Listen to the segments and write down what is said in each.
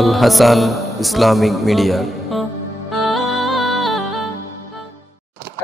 Al Hasan Islamic media.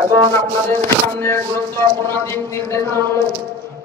এবং আপনাদের সামনে গুরুত্বপূর্ণ দিক নির্দেশনামূলক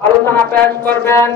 আলোচনা পেশ করবেন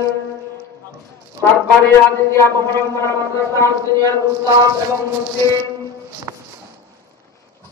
সরকারি আজিজিয়া পরম্পরা মাদ্রাসার সিনিয়র উস্তাদ এবং মুফতি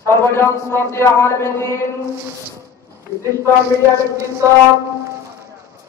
সর্বজন শ্রদ্ধেয় আলেম দ্বীন বিশিষ্ট মিডিয়া ব্যক্তিত্ব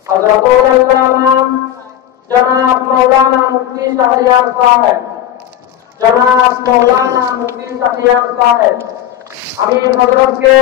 হযরতুল আল্লামা জনাব মাওলানা মুফতি শাহরিয়ার সাহেব, জনাব মাওলানা মুফতি শাহরিয়ার সাহেব, আমি হযরতকে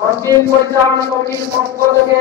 মসজিদ পরিচালনা কমিটির পক্ষ থেকে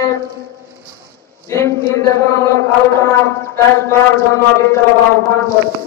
দিক নির্দেশনামূলক আলোচনা পেশ করার জন্য বিশেষভাবে আহ্বান করছি।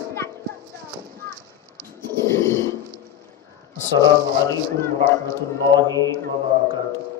আসসালামু আলাইকুম ওয়া রাহমাতুল্লাহি ওয়া বারাকাতুহু।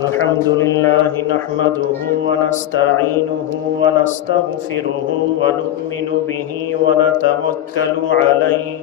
আলহামদুলিল্লাহ নাহমাদুহু ওয়া নাস্তাঈনুহু ওয়া নাস্তাগফিরুহু ওয়া নু'মিনু বিহি ওয়া নাতাওয়াক্কালু আলাইহি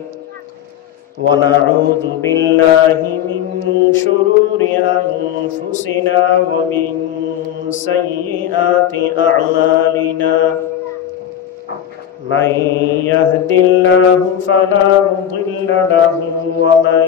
ওয়া নাউযু বিল্লাহি মিন শুরুরি আনফুসিনা ওয়া মিন সাইয়্যাতি আ'মালিনা। من يهد الله فلا مضل له ومن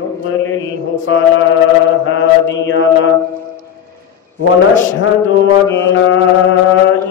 يضلله فلا هادي له ونشهد أن لا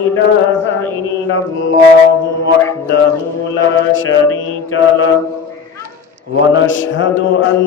إله إلا الله وحده لا شريك له ونشهد أن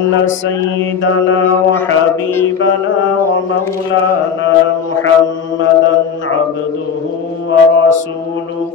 سيدنا وحبيبنا ومولانا محمدا عبده ورسوله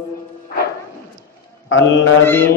الذي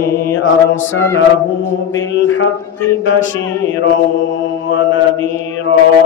أرسله بالحق بشيرا ونذيرا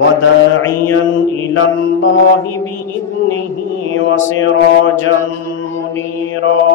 وداعيا إلى الله بإذنه وسراجا منيرا.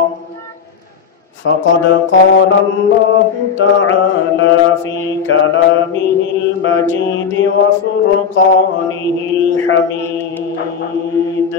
فقد قال الله تعالى في كلامه المجيد وفرقانه الحميد: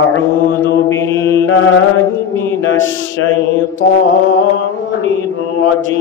أعوذ بالله من الشيطان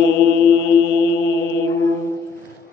الرجيم.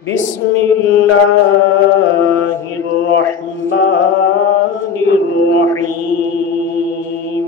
بسم الله الرحمن الرحيم.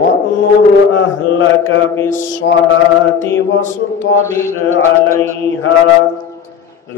وأمر أهلك بالصلاة واصطبر عليها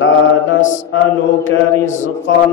لا نسألك رزقا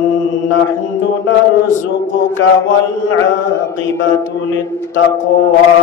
نحن نرزقك والعاقبة للتقوى.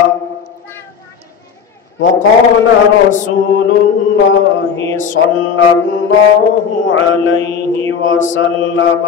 وقال رسول الله صلى الله عليه وسلم: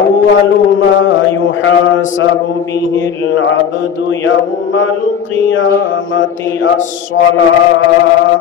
أول ما يحاسب به العبد يوم القيامة الصلاة،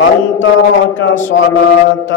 من ترك صلاة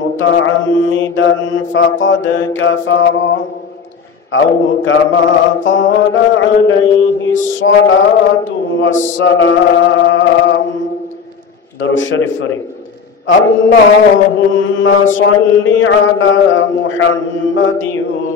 متعمدا فقد كفر، أو كما قال عليه الصلاة والسلام. درود الشريف فريق. اللهم صل على محمد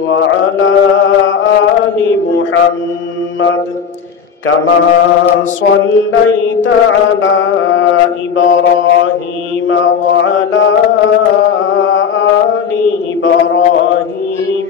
وعلى آل محمد كما صليت على إبراهيم وعلى آل إبراهيم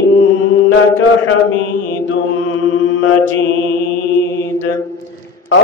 إنك حميد مجيد.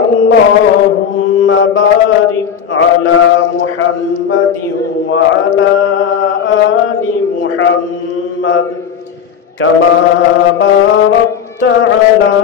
اللهم بارك على محمد وعلى آل محمد كما باركت على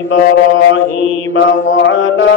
إبراهيم وعلى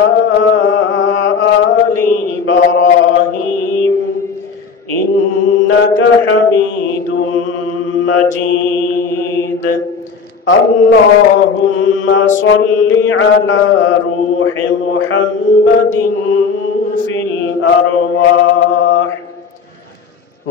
آل إبراهيم إنك حميد مجيد. اللهم صل على روح محمد في الأرواح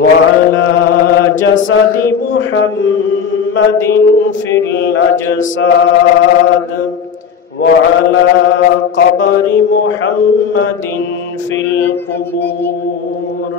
وعلى جسد محمد في الأجساد وعلى قبر محمد في القبور.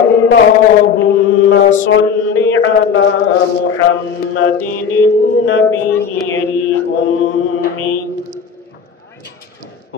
اللهم صل على محمد النبي الأمي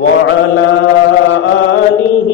وعلى آله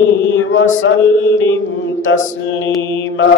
وسلم تسليما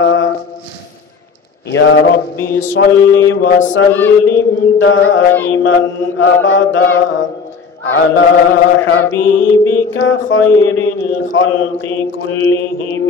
يا ربي صل وسلم دائما أبدا على حبيبك خير الخلق كلهم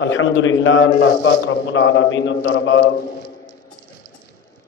আলহামদুলিল্লাহ। আল্লাহ পাক রব্বুল আলামিনের দরবার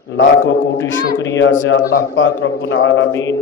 লাখো কোটি শুকরিয়া যে আল্লাহ পাক রব্বুল আলামিন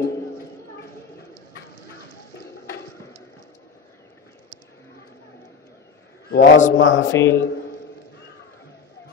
ওয়াজ মাহফিল,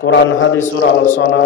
কোরআন হাদিসের আলোচনা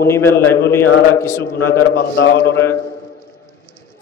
উনি বেল্লাই বলি আরা কিছু গুনাহগার বান্দা হলরে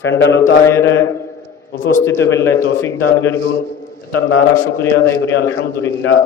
ফেন্ডালতায়রে উপস্থিত বেল্লাই তৌফিক দান করিগুন তার নারা শুকরিয়া আদায় করি আলহামদুলিল্লাহ।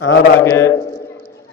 আর আগে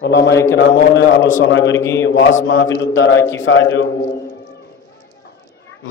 ওলামায়ে কেরামনে আলোচনা করি ওয়াজ মাহফিলুর দ্বারা কি ফায়দা হইব,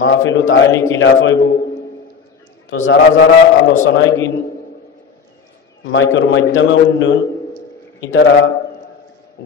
মাহফিলুত আইলি কি লাভ হইব। তো যারা যারা আলোচনায় গিন মাইকের মাধ্যমে উন্নয়ন ইতারা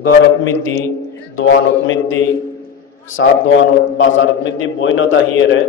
গরত মিদ্দি দোয়ানত মিদ্দি সাত দোয়ানত বাজারত মিদ্দি বইনতা হিয়েরে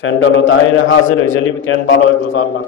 ফেন্ডলত আইরে হাজির হয়ে যালি কেন ভালো হইব পারলাম।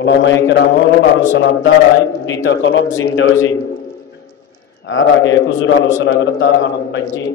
ওলামায়ে কেরামর আলোচনার দ্বারাই মৃত কলব জিন্দা হয়ে যাই। আর আগে হুজুর আলোচনা করে তার হালত বাজি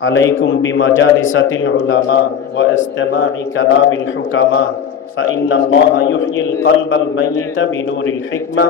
আলাইকুম বিমাজালিসাতিল উলামা ওয়া ইসতিমা'i কালামিল হুকামা ফাইন্নাল্লাহা ইউহয়িল কলবাল মাইয়িতা বিনুরিল হিকমা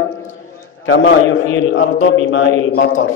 কামা ইউহয়িল আরদা বিমাইল মাতার।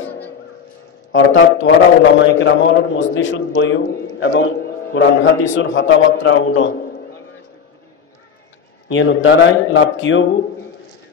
অর্থাৎ তোরা উলামায়ে কেরামর মজলিসুত বইও এবং কোরআন হাদিসের কথাবার্তা উনো ইয়ান দ্বারাই লাভ কি হবু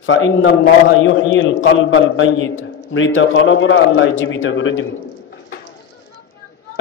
ফাইন্নাল্লাহা ইউহয়িল কলবাল মাইয়িতা, মৃত কলবরা আল্লাহ জীবিত করে দিন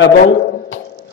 এবং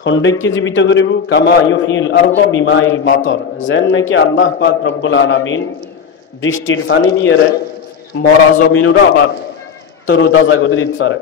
খন্ডকে জীবিত করিব কামা ইউহয়িল আরদা বিমাইল মাতার, যেন নাকি আল্লাহ পাক রব্বুল আলামিন বৃষ্টির পানি দিয়ে মরা জমিনুরা আবার তরুতাজা করে দিতে পারে।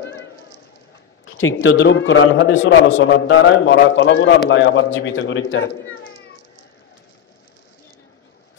ঠিক তদ্রুপ কোরআন হাদিসের আলোচনার দ্বারা মরা কলবরা আল্লাহ আবার জীবিত করিতে পারে।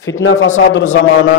ফিতনা ফাসাদুর জামানা,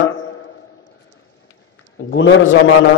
গুণর জামানা,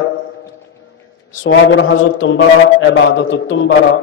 সোয়াবুর হাজত তুমবারা এবাদত তুমবারা,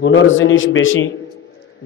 গুণর জিনিস বেশি,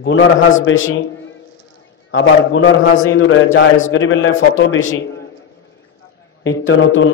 গুণর হাজ বেশি, আবার গুণর হাজ ইঁদুরে জায়েজ গরিবের ফত বেশি, নিত্য নতুন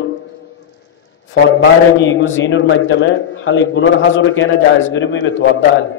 ফত বাইরে গিয়ে জিনুর মাধ্যমে খালি গুণর হাজরে কেনে জায়েজ গরিব হইবে তো আদা হালি।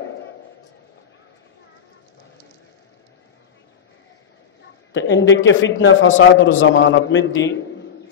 তো এন্ডিকে ফিতনা ফাসাদুর জামানত মিদ্দি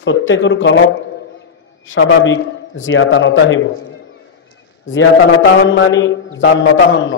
প্রত্যেকের কলব স্বাভাবিক জিয়াতানতা হইব। জিয়াতানতা হন মানি জান্নতা হন ন,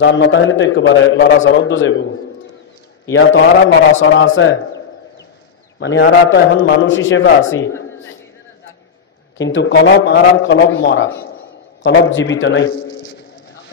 জান্নতা হলে তো একেবারে লড়াচড়া তো যাব। ইয়া তো আর লড়াচড়া আছে মানে আর তো এখন মানুষ হিসেবে আছি, কিন্তু কলব আর কলব মরা, কলব জীবিত নাই।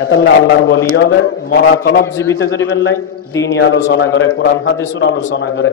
এতাল্লা আল্লাহর বলি হবে মরা কলব জীবিত করিবেন নাই, দিনই আলোচনা করে, কোরআন হাদিসের আলোচনা করে,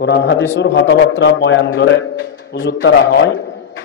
কোরআন হাদিসের কথাবার্তা বয়ান করে হুজুর তারা হয়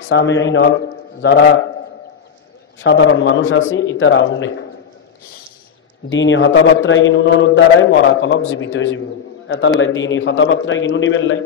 সামিঈনর যারা সাধারণ মানুষ আছি ইতারা উনে দিনই কথাবার্তা ইনুনের দ্বারাই মরা কলব জীবিত হয়ে যাব। এতাল্লাই দিনই কথাবার্তা ইনু নিবেন নাই,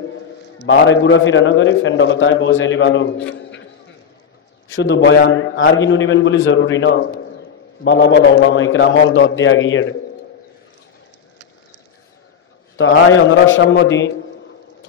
বারে ঘুরা ফিরানো করি ফেন্ডলতায় বৌজাইলি ভালো। শুধু বয়ান আর কিনু নিবেন বলে জরুরি ন, ভালো ভালো ওলামায়ে কেরামল দর দিয়া গিয়ে। তো আয় অনরার সম্মতি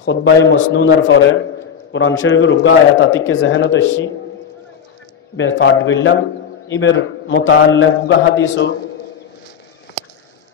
খুতবাই মসনুনার পরে কোরআন শরীফের উগা আয়াত আতিকে জেহেনত এসছি বে পাঠ করলাম। ইবের মোতাল্লিক উগা হাদিসও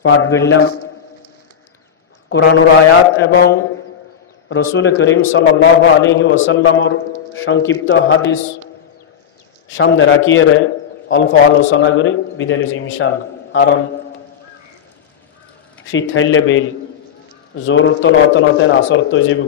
পাঠ করলাম। কোরআনের আয়াত এবং রসুল করিম সাল্লাল্লাহু আলাইহি ওয়াসাল্লামের সংক্ষিপ্ত হাদিস সামনে রাখিয়ে অল্প আলোচনা করে বিদায় নিচ্ছি ইনশাআল্লাহ। কারণ শীত থাইলে বেল জোর তো নতেন আসর তো যাব,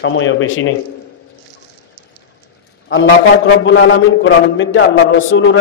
সময়ও বেশি নেই। আল্লাহ পাক রব্বুল আলামিন কোরআনের মধ্যে আল্লাহ রাসূলের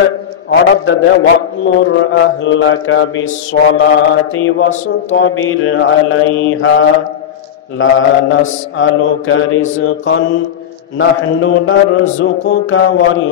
অর্ডার দেয় ওয়া'মুর আহলাকা বিস-সালাতি ওয়াসতাবির আলাইহা লা নাসআলুকা রিজকান নাহনু নারযুকুকা ওয়াল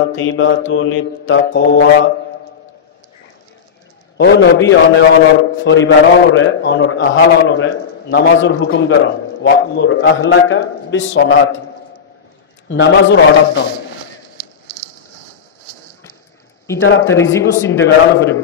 আকিবাতু লিত-তাকওয়া। ও নবী অনে অনর পরিবার অলরে অনর আহাল অলরে নামাজুর হুকুম করন ওয়ামুর আহলাকা বিসসালাতি নামাজুর অর্ডার দাও ইতারাতে রিজিকু চিন্তা করানো করিব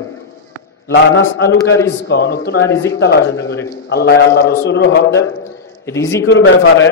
লা নাসআলুকা রিজকা নতুন রিজিক তালাশ করি আল্লাহ আল্লাহ রাসূলের হদে রিজিকের ব্যাপারে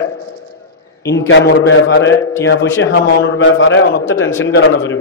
ইনকামের ব্যাপারে টিয়া পয়সা হামানোর ব্যাপারে অনতে টেনশন করানো করিব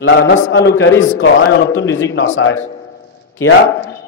লা নাসআলুকা রিজকা আয় নতুন রিজিক না চাই কিয়া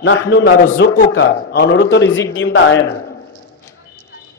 নাহনু নারযুকুকা অনুরত রিজিক দিম দা আয় না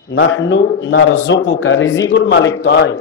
নাহনু নারযুকুকা রিজিকুর মালিক তো আয়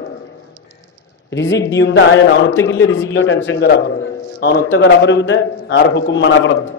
রিজিক দিম দা আয় না অনতে গিলে রিজিক লো টেনশন করা পড়বে অনতে করা পড়বে আর হুকুম মানা পড়বে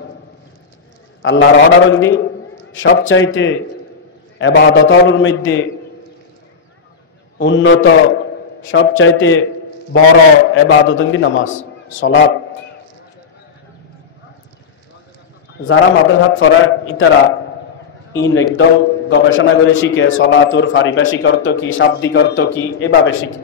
আল্লাহর অর্ডার দি সবচাইতে ইবাদতের মধ্যে উন্নত সবচাইতে বড় ইবাদত হল নামাজ সালাত যারা মাদ্রাসাত পড়ে ইতারা ইন একদম গবেষণা করে শিখে সালাতুর পারিভাষিক অর্থ কি শাব্দিক অর্থ কি এভাবে শিখে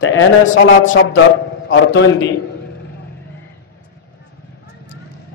তো এনে সালাত শব্দর অর্থ হল দি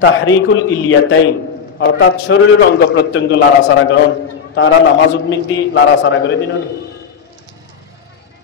তাহরিকুল ইলিয়াতাইন অর্থাৎ শরীরের অঙ্গ প্রত্যঙ্গ লাড়াচাড়া গ্রহণ তারা নামাজ উদ্মিক দি লাড়াচাড়া করে দিন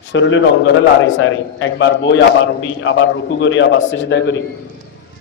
শরীরের অঙ্গরে লাড়ি সারি একবার বই আবার উঠি আবার রুকু করি আবার সিজদা করি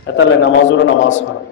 তাহলে নামাজেরও নামাজ হয়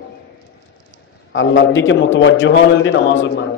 আল্লাহর দিকে মুতওয়াজ্জিহ হওয়ার দিন নামাজের মানে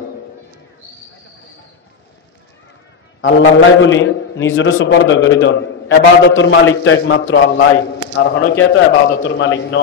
আল্লাহ বলি নিজেরও সুপর্দ করে দেন ইবাদতের মালিক তো একমাত্র আল্লাহ আর হনকিয়া তো ইবাদতের মালিক ন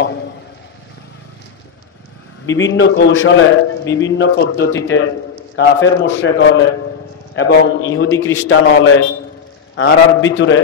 বিভিন্ন কৌশলে বিভিন্ন পদ্ধতিতে কাফের মুশরিক হলে এবং ইহুদি খ্রিস্টান হলে আর ভিতরে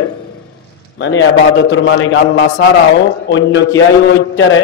মানে ইবাদতের মালিক আল্লাহ ছাড়াও অন্য কিয়াই ঐত্যারে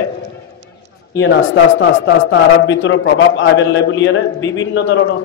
ইয়ান আস্তে আস্তে আস্তে আস্তে আরব ভিতরে প্রভাব আইবেল্লাই বলিয়ে বিভিন্ন ধরনের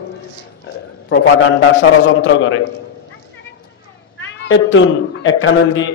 প্রপাগান্ডা ষড়যন্ত্র করে এতুন একখানন্দি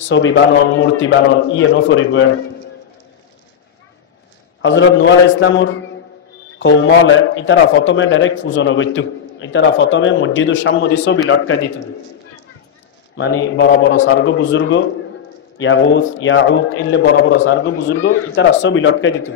ছবি বানন মূর্তি বানন ইয়েনও ফরিব হযরত নূহ আলাইহিস সালামর কওমলে ইতারা প্রথমে ডাইরেক্ট পূজন করত ইতারা প্রথমে মসজিদুর সামনে ছবি লটকাই দিত মানে বড় বড় সার্গ বুজুর্গ ইয়াগুস ইয়াউক এলে বড় বড় সার্গ বুজুর্গ ইতারা ছবি লটকাই দিত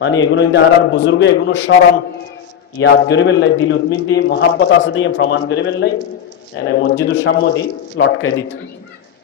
মানে এগুলো আর বুজুর্গ এগুলো স্মরণ ইয়াদ করে বেললাই দিল উদ্মিদি মহাব্বত আছে দিয়ে প্রমাণ করে বেললাই এনে মসজিদুর সামনে লটকাই দিত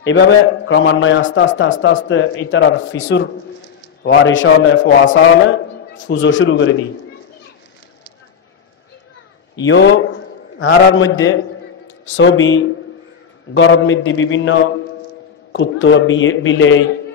এইভাবে ক্রমান্বয়ে আস্তে আস্তে আস্তে আস্তে ইতারার ফিসুর ওয়ারিশ হলে ফোয়াশা হলে পুজো শুরু করে দিই ইয়ো হারার মধ্যে ছবি গরদ মধ্যে বিভিন্ন কুত্ত বিলে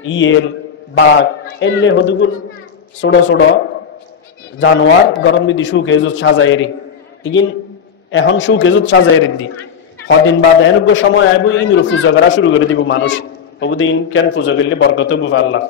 ইয়েল বাঘ এলে হদুগুর ছোট ছোট জানোয়ার গরদ মধ্যে সুখ এজুত সাজাই এরি ইগিন এখন সুখ এজুত সাজাই এরি দি কদিন বাদ এনব্য সময় আইব ইন্দ্র পূজা করা শুরু করে দিব মানুষ ওদিন কেন পূজা করলে বরকত বুফাল্লাহ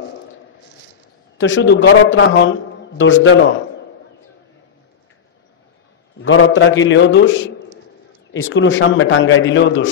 তো শুধু গরত রাহন দোষ দেন গরত রাখিলেও দোষ স্কুলের সামনে টাঙ্গাই দিলেও দোষ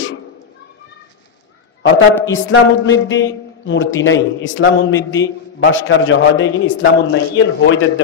অর্থাৎ ইসলাম উদ্মিদ্দি মূর্তি নাই ইসলাম উদ্মিদ্দি বাসকার জহাদে কিন্তু ইসলাম নাই ইয়েন হই দে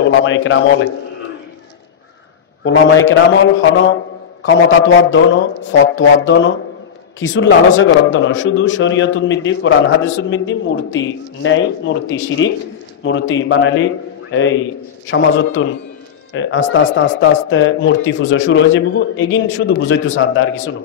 ওলামা একরামল হন ক্ষমতা তোয়ার দন ফতোয়ার দন কিছু লালসে করার দন শুধু শরীয়ত উদ্মিদ্দি কোরআন হাদিস উদ্মিদ্দি মূর্তি নাই মূর্তি শিরিক মূর্তি বানালি এই সমাজতুন আস্তে আস্তে আস্তে আস্তে মূর্তি পুজো শুরু হয়ে যাবে এগিন শুধু বুঝাইতো সাদ্দা আর কিছু না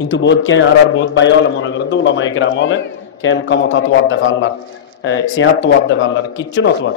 কিন্তু বোধ কেন আর বোধ বাই হলে মনে করে ওলামা একরাম হলে কেন ক্ষমতা তোয়ার দে পাল্লার সিয়াত তোয়ার দে পাল্লার কিচ্ছু না তোয়ার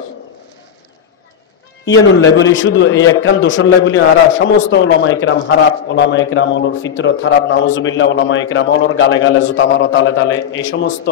ইয়ানুল্লাহ বলি শুধু এই একখান দোষল্লাহ বলি আর সমস্ত ওলামা একরাম হারাপ ওলামা একরাম অলর ফিতরত হারাপ নাউজুবিল্লাহ ওলামা একরাম অলর গালে গালে জুতা মারো তালে তালে এই সমস্ত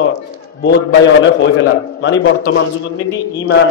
বোধ বাই হলে হয়ে ফেলার মানে বর্তমান যুগত মিদি ইমান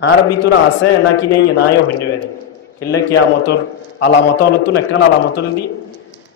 আর ভিতরে আছে নাকি নেই নাইও হইতে পারে কিল্লে কিয়ামতর আলামত হল তুন একখান আলামত দি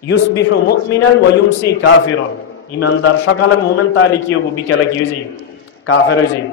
ইউসবিহু মুমিনান ওয়া ইউমসি কাফিরন ইমানদার সকালে মুমিন তাহলে কি হবো বিকালে কি হয়ে যাবে কাফের হয়ে যাবে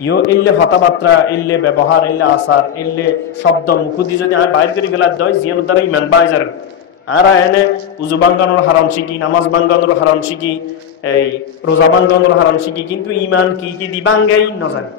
ইয়ো এলে কথাবার্তা এলে ব্যবহার এলে আচার এলে শব্দ মুখুদি যদি আমি বাইর করে ফেলার দয় জিয়ানোর দ্বারা ইমান বাইজার আর এনে উজু বাঙ্গানোর হারাম শিখি নামাজ বাঙ্গানোর হারাম শিখি এই রোজা বাঙ্গানোর হারাম শিখি কিন্তু ইমান কি কি দি বাঙ্গাই ন জানি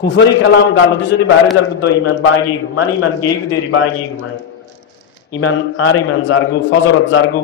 কুফরি কালাম গালতি যদি বাইরে যার বুদ্ধ ইমান বাগি মানে ইমান গেই দেরি বাগি মানে ইমান আর ইমান জারগু ফজরত জারগু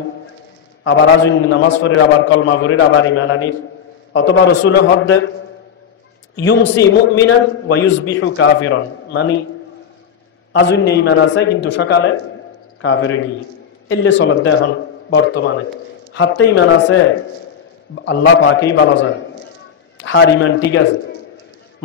আবার আজুন নামাজ পড়ির আবার কলমা পড়ির আবার ইমান আনির অথবা রসুল হদ্দে ইউমসি মুমিনান ওয়া ইউসবিহু কাফিরান, মানে আজুন ঈমান আছে কিন্তু সকালে কাফের হয়ে গিয়ে এলে চলত দেখুন বর্তমানে হাতে ঈমান আছে আল্লাহ পাকেই ভালো জানে, হার ঈমান ঠিক আছে,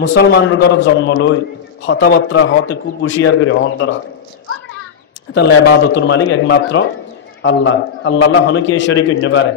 মুসলমানের ঘরে জন্ম লই কথাবার্তা হতে খুব হুঁশিয়ার করে অন্তরা, তাহলে ইবাদতের মালিক একমাত্র আল্লাহ। আল্লাহ হলো কি শরীক হইতে পারে,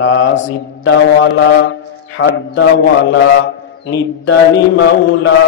লা জিদ্দা ওয়ালা হাদ্দা ওয়ালা নিদ্দানি মাওলা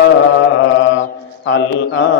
আল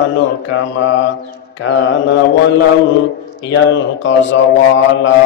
আনো কামা কানা ওয়ালাম ইয়ালকাযা ওয়ালা।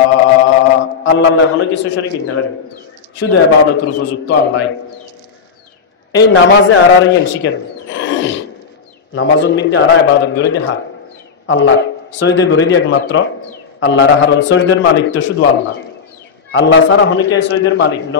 আল্লাহ হলো কিছু শরীক হইতে পারে, শুধু ইবাদতের উপযুক্ত আল্লাহ। এই নামাজে আর শিখেন, নামাজের মধ্যে আর ইবাদত করে দিয়ে হা আল্লাহ সৈদে করে দিয়ে একমাত্র আল্লাহর, হারণ সৈদের মালিক তো শুধু আল্লাহ, আল্লাহ ছাড়া হনিকে সৈদের মালিক ন।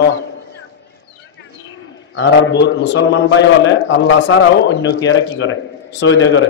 আর বহুত মুসলমান ভাই হলে আল্লাহ ছাড়াও অন্য কি আর কি করে সৈদে করে,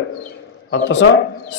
অথচ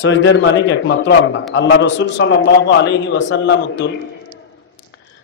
সৈদের মালিক একমাত্র আল্লাহ। আল্লাহ রসুল সাল্লাল্লাহু আলাইহি ওয়াসাল্লাম উত্তুল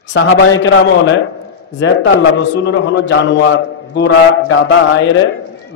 সাহাবায়ে কেরাম হলে যে আল্লাহ রসুলের হলো জানোয়ার গোড়া গাদা আয়েরে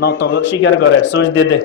নত স্বীকার করে সজদে দে,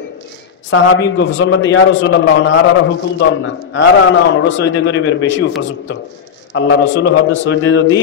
সাহাবি মুসলমান ইয়া রাসূলুল্লাহ আর হুকুম দন না আর আনা অনর সজদে করিবের বেশি উপযুক্ত। আল্লাহ রসুল হদে সজদে যদি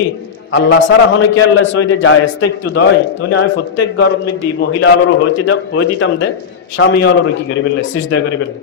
আল্লাহ সারা হনে কি আল্লাহ সজদে জায়েজ একটু দয়, তাহলে আমি প্রত্যেক ঘর মধ্যে মহিলা আলোর হয়ে দিতাম দে, স্বামী আলোর কি করি বেললে সিজদা করি বেললে,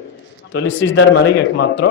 তাহলে সিজদার মালিক একমাত্র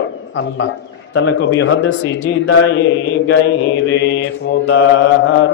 আল্লাহ। তাহলে কবি হদে সিজদায়ে গায়রে খুদা হর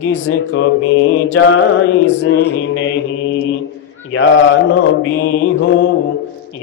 গিজ কবি জায়েজ নেহি, या नबी हो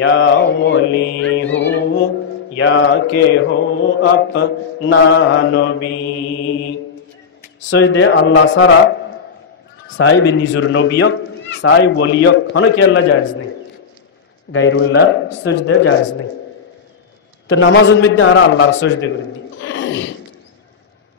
या वली हो या के हो अपना नबी। সজদে আল্লাহ সারা সাইব নিজুর নবিয়ক সাই ওলিয়ক হনে কি আল্লাহ জায়েজ নেই, গায়রুল্লাহ সজদে জায়েজ নেই। তো নামাজের মধ্যে আর আল্লাহর সজদে করে দি,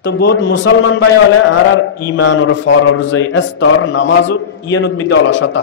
তো বহুত মুসলমান ভাই হলে আর ইমানুর ফরর যে স্তর নামাজুর ইয়ানুর মধ্যে অলসতা,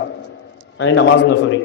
মানে নামাজ নফরি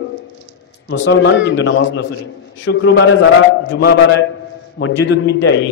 মুসলমান কিন্তু নামাজ নফরি। শুক্রবারে যারা জুমাবারে মসজিদুদ মধ্যে আই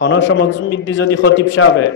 হন সমাজ মধ্যে যদি খতিব সাহেবে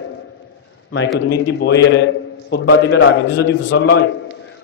মাইকুদ মধ্যে বইয়েরে খুতবা দিবের আগে যদি ফুসল লয়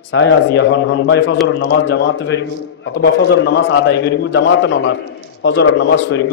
চাই আজি হন হন ভাই ফজর নামাজ জামাতে ফেরিব, অথবা ফজর নামাজ আদায় করিব জামাতে নলার ফজরের নামাজ ফেরিব,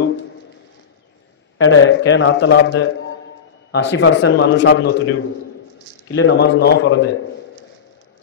এডে কেন হাত লাভ দে 80% মানুষ হাত নতুলিব কিলে নামাজ ন করে দে।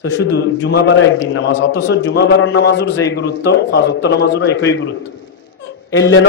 তো শুধু জুমাবারে একদিন নামাজ, অথচ জুমাবারের নামাজের যেই গুরুত্ব পাঁচ ওয়াক্ত নামাজেরও একই গুরুত্ব। এলে ন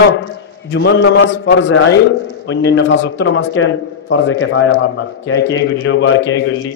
জুমার নামাজ ফরজে আইন, অন্যান্য পাঁচ ওয়াক্ত নামাজ কেন ফরজে কেফায়া ফাল্লার, কে গড়লেও আর কে গড়লি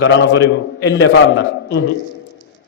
গড়ানো ফরিব এলে ফাল্লার।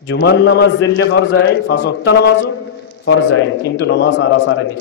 জুমার নামাজ জেললে ফরজে আইন, পাঁচ ওয়াক্ত নামাজও ফরজে আইন, কিন্তু নামাজ আর সারে দি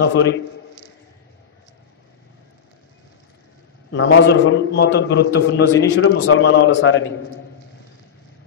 নফরি। নামাজের মতো গুরুত্বপূর্ণ জিনিসের মুসলমান হলে সারে দি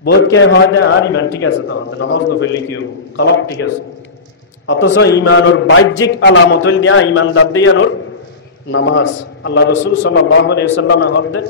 বহুত কে হয় আর ইমান ঠিক আছে, তখন নামাজ নফেললে কি হবো কলব ঠিক আছে, অথচ ইমানোর বাহ্যিক আলামত দিয়া ইমানদার দিয়ানোর নামাজ। আল্লাহ রসুল সাল্লাল্লাহু আলাইহি ওয়াসাল্লাম হরদেন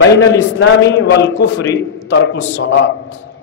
বাইনাল ইসলামি ওয়াল কুফরি তারকুস সালাত,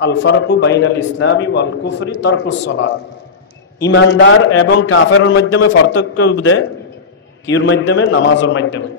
আল ফারকু বাইনাল ইসলামি ওয়াল কুফরি তারকুস সালাত। ইমানদার এবং কাফেরের মাধ্যমে পার্থক্য বুঝে কির মাধ্যমে নামাজের মাধ্যমে।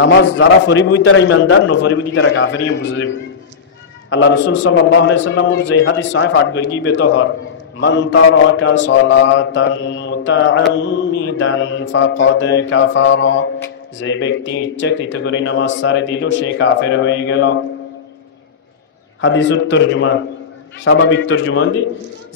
নামাজ যারা ফরিবই তারা ইমানদার, নফরিবই তারা কাফেরই বুঝে যাবে। আল্লাহ রসুল সাল্লাল্লাহু আলাইহি ওয়াসাল্লাম যে হাদিস সহিহ পাঠ করি কি বেতহর মান তারাকা সালাতান মুতাআম্মিদান ফাকাদ কাফারা, যে ব্যক্তি ইচ্ছাকৃত করে নামাজ ছাড়ে দিল সে কাফের হয়ে গেল। হাদিসের তরজমা স্বাভাবিক তরজমা দি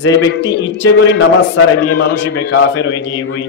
যে ব্যক্তি ইচ্ছে করে নামাজ ছাড়ে দিয়ে মানুষই কাফের হয়ে গিয়ে হই,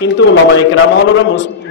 কিন্তু উলামায়ে কেরাম হলরা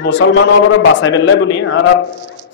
মুসলমান হলরা বাঁচাই বেল্লাই বলি আর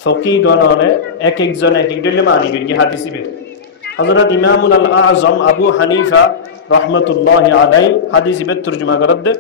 ফকিগণ হলে এক একজন এক এক ডলে মানি করি হাদিসি বের। হযরত ইমামুল আযম আবু হানিফা রাহমাতুল্লাহি আলাইহি হাদিসি বের তরজমা করেন দে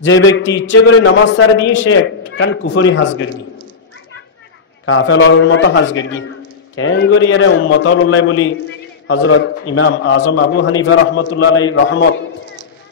যে ব্যক্তি ইচ্ছে করে নামাজ ছাড়ে দিয়ে সে কান কুফরি হাজগরি কাফেরের মতো হাজগরি কেন করি এর উম্মত আল্লাহ বলি। হযরত ইমাম আযম আবু হানিফা রাহমাতুল্লাহি আলাইহি রহমত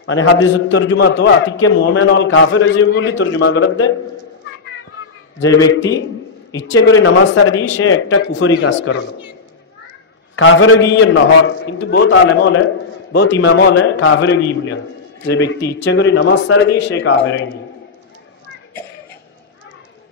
মানে হাদিসের তরজমা তো আতিকে মুমিন অল কাফের হয়ে বলি তরজমা করেন দে যে ব্যক্তি ইচ্ছে করে নামাজ ছাড়ে দিয়ে সে একটা কুফরি কাজ করল, কাফের গিয়ে নহর। কিন্তু বহুত আলেম হলে বহুত ইমাম হলে কাফের গিয়ে বলে যে ব্যক্তি ইচ্ছে করে নামাজ ছাড়ে দিয়ে সে কাফের গিয়ে।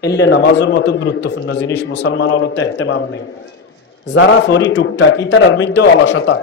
এলে নামাজের মতো গুরুত্বপূর্ণ জিনিস মুসলমান হলো তেহতেমাম নেই। যারা ফরি টুকটাক ইতার মধ্যে অলসতা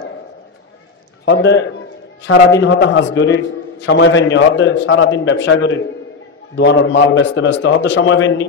হদে সারাদিন হতে হাঁসগরির সময় ফেননি, হদে সারাদিন ব্যবসা করি দোয়ানোর মাল বেচতে ব্যস্ত হতে সময় ফেননি।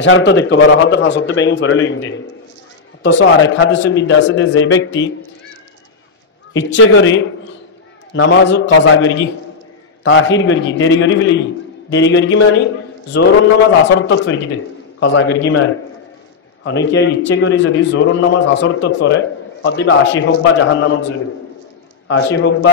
এসার তো দেখতে পারো হতে ফাঁসতে ব্যাঙি ফরে লইম দিন। অথচ আরেক হাদিসের বিদ্যা আছে যে ব্যক্তি ইচ্ছে করি নামাজ কাজা করি তাহির করি দেরি করি ফেলি, দেরি করি মানে জোরন নামাজ আসর তৎ ফেরকি দে কাজা করি মানে অনেকে ইচ্ছে করি যদি জোরন নামাজ আসর তৎ করে অতএব ৮০ হোক বা জাহান নামাজ জরুরি ৮০ হোক বা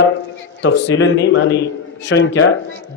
তফসিল নি মানে সংখ্যা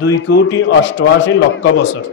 ২,৮৮,০০,০০০ বছর।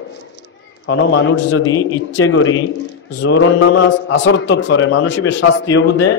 কোনো মানুষ যদি ইচ্ছে করি জোরন নামাজ আসর তৎ করে মানুষের শাস্তি বুধে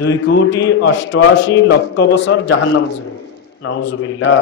২,৮৮,০০,০০০ বছর জাহান নামাজ জরুরি। নাউজুবিল্লাহ।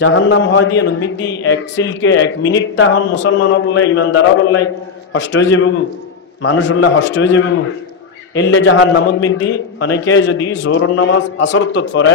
জাহান্নাম হয় দিয়ে নদী এক সিলকে ১ মিনিট তাহন মুসলমান হল্লাই ইমানদার হল্লাই হষ্ট হয়ে যাবে, মানুষ হল্লাই হষ্ট হয়ে যাবে। এলে জাহান্নামত মিদ্দি অনেকে যদি জোরন নামাজ আসর তৎ করে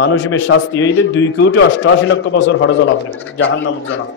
মানুষের শাস্তি হইলে ২,৮৮,০০,০০০ বছর হরে জ্বলাব জাহান্নামত জ্বলাব।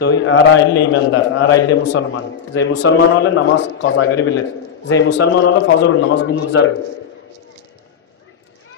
তো আর আইলে ইমানদার আর আইলে মুসলমান, যে মুসলমান হলে নামাজ কজা করি বেলে, যে মুসলমান হলে ফজর নামাজ গুমুজার।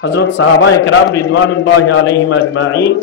হযরত সাহাবা ইকরাম রিদওয়ানুল্লাহি আলাইহিম আজমাইন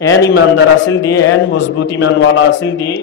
এন ইমানদার আসিল দিয়ে এন মজবুত ইমানওয়ালা আসিল দিয়ে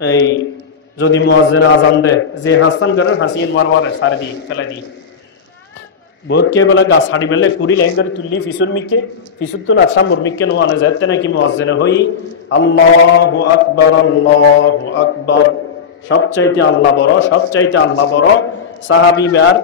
এই যদি মুয়াজ্জিন আজান দে যে হাসান করে হাসিন মারওয়ারে সারে দি ফেলে দি বহুত কে বলে গাছ হাড়ি বেলে কুড়ি লাইন করে তুললি ফিসুর মিকে ফিসুর তো আসাম মুরমিকে নোয়ানে যাতে নাকি মুয়াজ্জিন হই আল্লাহু আকবার সবচাইতে আল্লাহ বড়, সবচাইতে আল্লাহ বড়। সাহাবী বার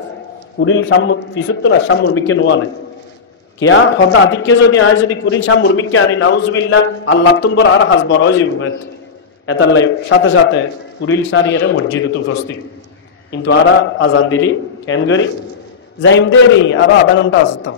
কুড়িল সামুদ ফিসুর তো আসাম মুরমিকে নোয়ানে কিয়া হতা আদিকে যদি আয় যদি কুড়িল সাম মুরমিকে আনি নাউজুবিল্লাহ আল্লাহ তুমবর আর হাস বড় হয়ে যাবে। এটার সাথে সাথে কুড়িল সারিয়ে মসজিদ উপস্থিত, কিন্তু আরা আজান দিলি কেন করি যাইম দেরি আরো আধা ঘন্টা আসতাম।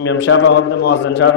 ইমাম সাহেব মুয়াজ্জিন সাহেব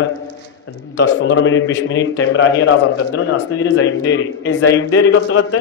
১০-১৫ মিনিট ২০ মিনিট টাইম রাখিয়ে আজান দেন আসতে দিলে যাইম দেরি। এই যাইম দেরি করতে করতে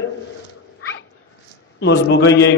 মজবুক হয়ে গিয়ে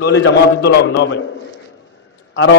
দলে জামাত লগ্ন হবে। আরো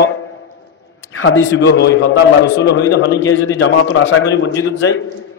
হাদিস হই হদ্দা আল্লাহ রসুল হই না হনি খেয়ে যদি জামাতর আশা করি মসজিদত যাই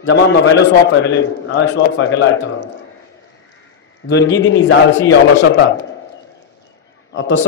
জামাত নফাইলে সব পাইলে আর সব ফাঁকেলা আইতে হবে গর্গি দিন ইজালসি অলসতা। অথচ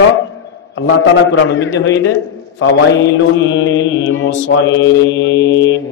আল্লাহ তাআলা কুরআন মধ্যে হই দে ফাওয়াইলুল লিল মুসাল্লিন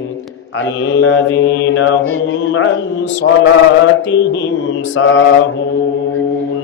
আল্লাযীনা হুম আন সালাতিহিম সাহুন।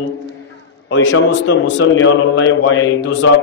ওই সমস্ত মুসল্লি আল্লাহ ওয়াইল দুজক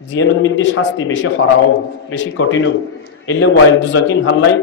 জিয়ানুল মিদ্দি শাস্তি বেশি হরাও বেশি কঠিন এলে ওয়াইল দুজকিন হাল্লাই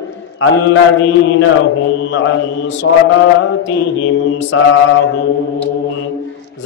আল্লাযীনা হুম আন সালাতিহিম সাহুন।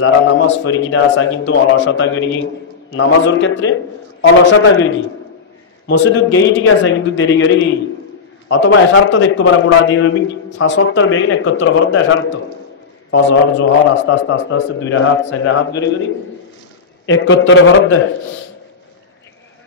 যারা নামাজ পড়ি কিনা আসা কিন্তু অলসতা করি, নামাজের ক্ষেত্রে অলসতা করি মসজিদত গেই ঠিক আছে কিন্তু দেরি করি, অথবা এশার তো দেখতে পারে বুড়া দিয়ে ৫ বেগিন ৭১ ভরত এশার তো ফজর জোহর আস্তে আস্তে আস্তে আস্তে ২ রাকাত ৪ রাকাত করি ৭১ ভরত দেয়।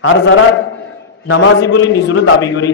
আর যারা নামাজি বলি নিজের দাবি করি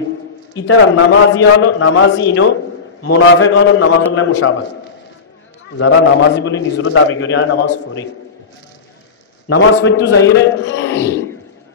ইতারা নামাজি হলো নামাজি ইনো মুনাফিক হলো নামাজুল্লাহ মুশাবাহ। যারা নামাজি বলি নিজের দাবি করি আর নামাজ পড়ি নামাজ পড়তে যাই রে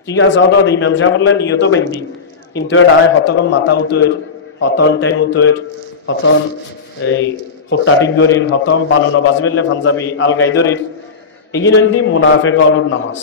ঠিক আছে হত ইমাম সাহেব বললেন নিয়ত বেঁধি কিন্তু এটা হতকম মাথা উতর হতন ট্যাং উতর হতন এই হত্যাটিক গরির হতম বালুনা বাজবেলে পাঞ্জাবি আলগাই দরির এগিয়ে দি মুনাফিক হলোর নামাজ।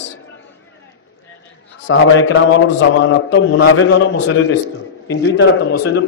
সাহাবা একরাম হলোর জামানত তো মুনাফিক হলো মসজিদে আসতো কিন্তু তারা তো মসজিদে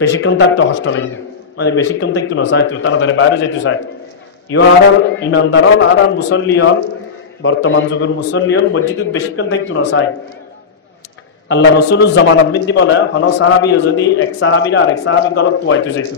বেশিক্ষণ থাকতো হস্টেলে মানে বেশিক্ষণ থাকতো না চাইতো তাড়াতাড়ি বাইরে যেতে চাইতো। ইউ আর ইমানদার হল আর মুসল্লি হল বর্তমান যুগের মুসল্লি হল মসজিদে বেশিক্ষণ থাকতো না চাই। আল্লাহ রসুল জামানত বৃদ্ধি বলে হন সাহাবি যদি এক সাহাবিরা আরেক সাহাবি গলত তোয়াইতে যেত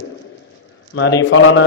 মানে ফলানা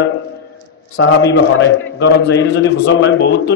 সাহাবি বা হড়ে গরত যাই যদি ফুসল হয় বহুত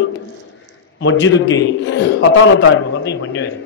মসজিদত গেই হতাহত আইব হতেই হন্য পারে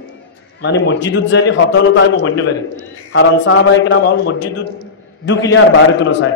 মানে মসজিদত যাইলে হতাহত আইব হন্য পারে। কারণ সাহাবা একরাম হল মসজিদত ঢুকিলে আর বাইরে তুলো চাই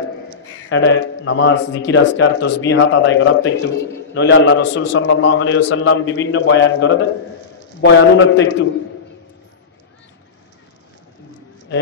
এটা নামাজ জিকির আজকার তসবিহাত আদায় করার একটু নইলে আল্লাহ রসুল সাল্লাল্লাহু আলাইহি ওয়াসাল্লাম বিভিন্ন বয়ান করে বয়ানুনার একটু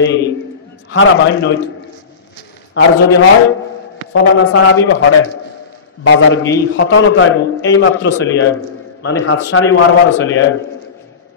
এই হারা বাহিনী নইত। আর যদি হয় ফলানা সাহাবি বা হড়ে বাজার গিয়ে হতাহত আইব এই মাত্র চলে আইব মানে হাত সারি ওয়ারবার চলে আইব।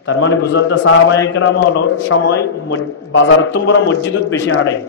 তার মানে বুঝতে সাহাবা একরাম হলো সময় বাজার তোমরা মসজিদত বেশি হারাই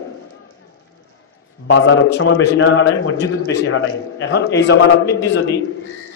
বাজারত সময় বেশি না হাঁটাই, মসজিদত বেশি হাঁটাই। এখন এই জমানাত মধ্যে যদি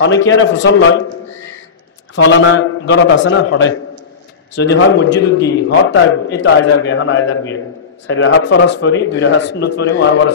অনেকিয়ারে ফসল লয়, ফলানা গরত আছে না হড়ে, যদি হয় মসজিদত গিয়ে হর তাই এই তো আয়জার গে এখন আয়জার বিয়ে সাইড হাত ফরাস করি, 2 হাত সুন্নত করি, ওয়ার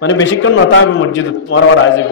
মানে বেশিক্ষণ নতা হবে মসজিদত ওয়ার আয় যাব।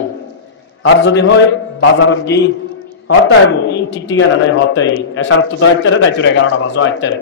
আর যদি হয় বাজারত গিয়ে হর তাই এই ঠিক ঠিক না নাই হর তাই এসার তো আইতারে দায়িত্ব 11টা বাজো আইতারে,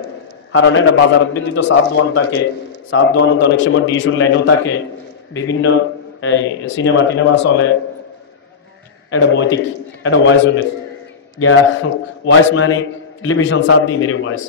কারণ এটা বাজারত বৃদ্ধি তো সাত দোয়ান থাকে, সাত দোয়ানত অনেক সময় ডিশ লাইনও থাকে, বিভিন্ন এই সিনেমা টিনেমা চলে, এটা বৈতিক, এটা ওয়াইজ উল্লেখ গিয়া ওয়াইস মানে টেলিভিশন সাত দিই মেরে ওয়াইস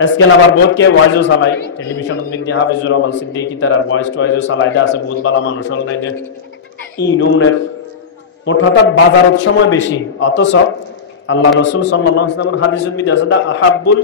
আজকাল আবার বহুত কে ওয়াইজও চালাই টেলিভিশনত মিগদি হাফিজুর রহমান সিদ্দিকী তার আর ওয়াইজ টয়েজও চালাই আছে, বহুত ভালো মানুষ হল নাই ই নমুনের মোট হঠাৎ বাজারত সময় বেশি। অথচ আল্লাহ রসুল সাল্লাল্লাহু আলাইহি ওয়াসাল্লাম হাদিসের মধ্যে আছে আহাব্বুল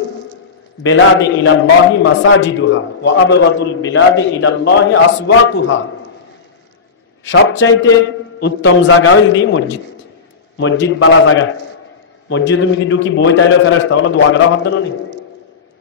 বিলাদি ইলাল্লাহি মাসাজিদুহা ওয়া আবগাদুল বিলাদি ইলাল্লাহি আসওয়াতুহা, সবচাইতে উত্তম জায়গা হইল দি মসজিদ। মসজিদ বালা জায়গা, মসজিদ মিদি ঢুকি বই তাইলে ফেরেশতা হলো দোয়া করা হতো না।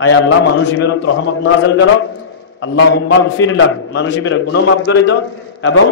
আয় আল্লাহ মানুষ ইবেরত রহমত নাযিল করো, আল্লাহুম্মা গফির লাহু, মানুষ ইবের গুনাহ মাফ করে দাও। এবং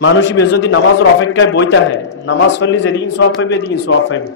মানুষ ইবে যদি নামাজের অপেক্ষায় বইতে হয়, নামাজ পড়লে যেদিন সওয়াব পাইবে এদিন সওয়াব পাইবে।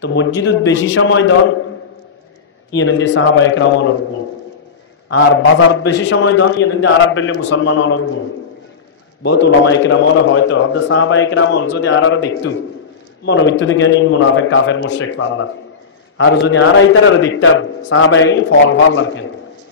তো মসজিদত বেশি সময় দেন ইয়ে সাহাবায়ে কেরামের গুণ, আর বাজারত বেশি সময় দেন ইয়ে আরব বেলে মুসলমান হলোর গুণ। বহুত উলামায়ে কেরাম হয়তো হযরত সাহাবায়ে কেরাম যদি আর দেখতো মনে হইতো দেখেন মুনাফিক কাফের মুশরিক পাল্লা, আর যদি আর আইতারা দেখতাম সাহাবায়ে ফল ফল রাখেন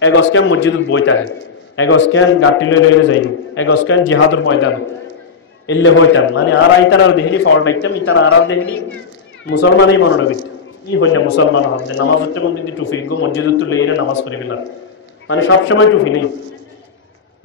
এগসকে মসজিদত বইতে হয়, এগসকেন গাটি লইলে যাইব, এগসকেন জিহাদের ময়দান এলে হইতাম, মানে আর আইতারা দেখলি ফল দেখতাম, ইতারা আর দেখলি মুসলমানই মনে রাখত ই হইলে মুসলমান হতে নামাজ হচ্ছে কোন দিন টুফি গো মসজিদত লইলে নামাজ পড়ে ফেলার, মানে সবসময় টুফি নেই।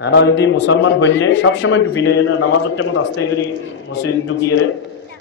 আর যদি মুসলমান হইলে সবসময় টুপি নেই না, নামাজ হচ্ছে মতো আস্তে করি মসজিদ ঢুকিয়ে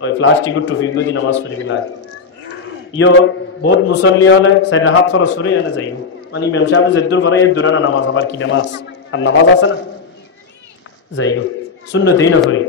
ওই প্লাস্টিকের টুপি যদি নামাজ পড়ে ফেলায় ইয়ো বহুত মুসল্লি হলে সাইড হাত ফরস করে এনে যাই, মানে ইমাম সাহেব যেদুর করে এর দূরে না নামাজ, আবার কি নামাজ আর নামাজ আছে না যাই সুন্নতেই না করি।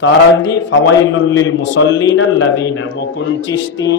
তার আগে ফাওয়াইলুল লিল মুসাল্লিনা আল্লাযিনা মুকুন চিশতি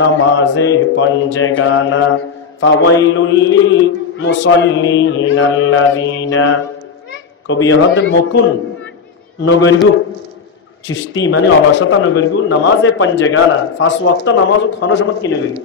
নামাজে পঞ্জে গানা, ফাওয়াইলুল লিল মুসাল্লিনা আল্লাযিনা কবি হদ মুকুন নগরগু চিশতি মানে অলসতা নগরগু নামাজে পঞ্জে গানা, 5 ওয়াক্ত নামাজ খনসমত কি নগরগু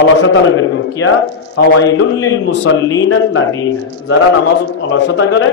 অলসতা নগরগু কিয়া ফাওয়াইলুল লিল মুসাল্লিনা আল্লাযিনা, যারা নামাজ অলসতা করে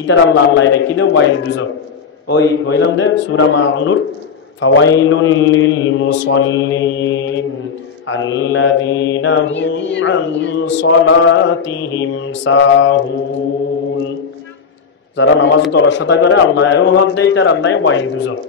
ইতার আল্লাহ আল্লাহ রেখে দেও ওয়াইল দুজক। ওই হইলাম দে সূরা মাউনুর ফাওয়াইলুল লিল মুসাল্লিন আল্লাযিনা হুম আন সালাতিহিম সাহুন, যারা নামাজ অলসতা করে আল্লাহও হক দেয় তার আল্লাহ ওয়াইল দুজক।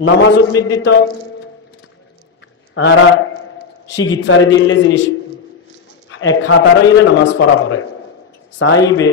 নামাজ উদ্মিত আরা শিখিত ফারে দিলে জিনিস এক খাতারই নামাজ পড়া পড়ে, সাহিবে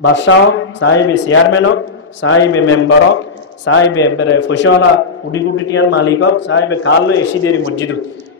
বাদশাহ হোক, সাহিবে চেয়ারম্যান হোক, সাহিবে মেম্বার হোক, সাহিবে ফসলা কোটি কোটি টিয়ার মালিক হোক, সাহিবে কাল এসি দেরি মসজিদ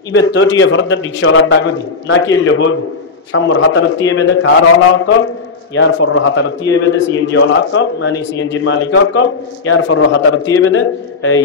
ইবে তো টিয়ে ফরত রিক্সাওয়ালার ডাক দি না কি এলে হইব সামর হাতার দিয়ে বেঁধে খার হলা হকল, ইয়ার ফর হাতার দিয়ে বেঁধে সিএনজি হলা হকল মানে সিএনজির মালিক হকল, ইয়ার ফর হাতার দিয়ে বেঁধে এই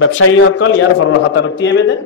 ব্যবসায়ী হকল, ইয়ার ফর হাতার দিয়ে বেঁধে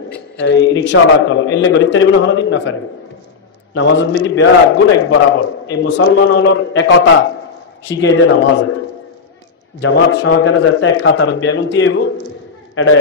এই রিক্সাওয়ালা হকল এলে গরিব তারিব না হলো দিন না ফেরবে। নামাজ উদ্মিতি বেড়া গুণ এক বরাবর এই মুসলমান হলোর একতা শিখিয়ে দেয় নামাজে জামাত সহকারে যাতে এক খাতার বেগুন দিয়েব এটা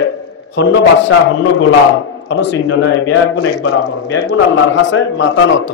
হন্য বাদশাহ হন্য গোলাম কোনো চিহ্ন নাই, বেগুন এক বরাবর বেগুন আল্লাহর হাসে মাথা নত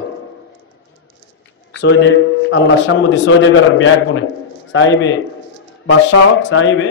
সৈদে আল্লাহর সাম্মতি সৈদে করার বেগুনে সাহিবে বাদশাহ হোক, সাহিবে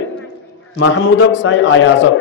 মাহমুদ হোক, সাহি আয়াজ হোক,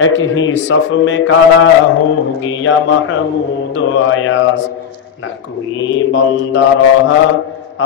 एक ही सफ में खड़ा हो गया महमूद आयाज, न कोई बंदा रहा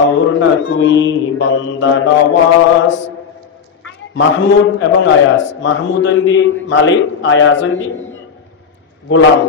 और न कोई बंदा नवाज। মাহমুদ এবং আয়াজ, মাহমুদ হইলি মালিক, আয়াজ হইলি গোলাম।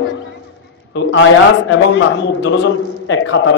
তো আয়াজ এবং মাহমুদ দুজন এক খাতার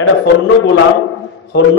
এটা হন্য গোলাম হন্য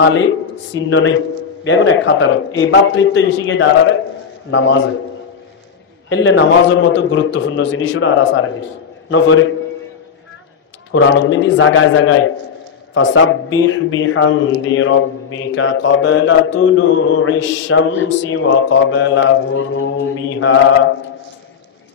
মালিক চিহ্ন নেই, বেগুন এক খাতার এই বাতৃত্ব শিখে দাঁড়ারে নামাজে এলে নামাজের মতো গুরুত্বপূর্ণ জিনিস আর আছে নফরি কোরআন মিদি জায়গায় জায়গায় ফাসাব্বিহ বিহামদি রাব্বিকা ক্বাবলা তুলুইশ শামসি ওয়া ক্বাবলা গুরুবিহা,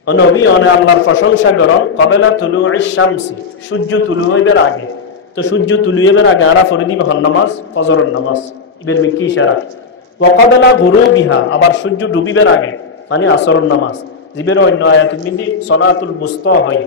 ও নবী অনে আল্লাহর প্রশংসা করন কবেলা তুলুইশ শামসি, সূর্য তুলু হইবার আগে। তো সূর্য তুলু হইবার আগে আরা পড়ে দিব হন নামাজ, ফজরের নামাজ, ইবের মিকি ইশারা। ওয়া কবেলা গুরুবিহা, আবার সূর্য ডুবিবার আগে মানে আসরের নামাজ। জিবের অন্য আয়াতের মধ্যে সলাতুল বুস্তা হয়,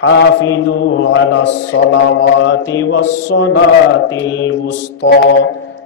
হাফিজু আলাস সালাওয়াতি ওয়াস সালাতিল বুস্তা,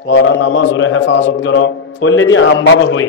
তোরা নামাজের হেফাজত করো। পড়লে দিয়ে আমভাবে হই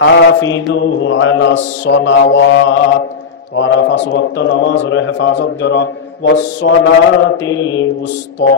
হাফিজু আলাস সালাওয়াত, তোরা পাঁচ ওয়াক্ত নামাজের হেফাজত করো, ওয়াস সালাতিল বুস্তা,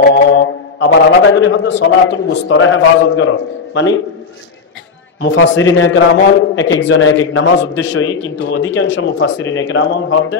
আবার আলাদা করে হতে সলাতুল বুস্তার হেফাজত করো। মানে মুফাসসিরিন একরামল এক একজন এক এক নামাজ উদ্দেশ্যই, কিন্তু অধিকাংশ মুফাসসিরিন একরামল হতে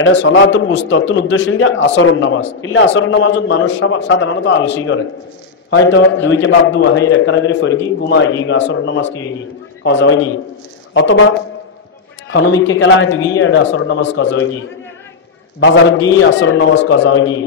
এটা সলাতুল বুস্তাতুল উদ্দেশ্য দিয়ে আসরের নামাজ। কিন্তু আসরের নামাজত মানুষ সাধারণত আলসি করে, হয়তো দুইকে বাদ দুয়া হাই একখানা করে ফের গিয়ে ঘুমাই গিয়ে আসরের নামাজ কি কজা হয়ে গিয়ে, অথবা হনমিককে খেলা হয়তো গিয়ে এটা আসরের নামাজ কজা হয়ে গিয়ে, বাজারত গিয়ে আসরের নামাজ কজা হয়ে গিয়ে,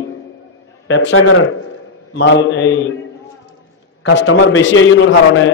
ব্যবসা করার মাল এই কাস্টমার বেশি আইনোর কারণে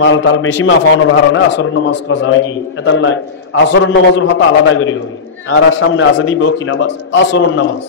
মাল টাল বেশি মাফানোর কারণে আসরের নামাজ কজা হয়ে গিয়ে, এটার লাই আসরের নামাজের হাতে আলাদা করে হই। আর সামনে আছে দিব কি নামাজ, আসরের নামাজ।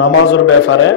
নামাজের ব্যাপারে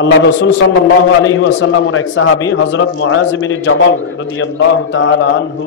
আল্লাহ রাসূল সাল্লাল্লাহু আলাইহি ওয়াসাল্লামের এক সাহাবী হযরত মুআজ ইবনে জাবাল রাদিয়াল্লাহু তাআলা আনহু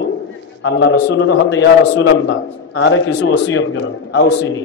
আল্লাহ রাসূলের হাতে, ইয়া রাসূলুল্লাহ আরে কিছু ওসিয়ত করুন, আউসিনি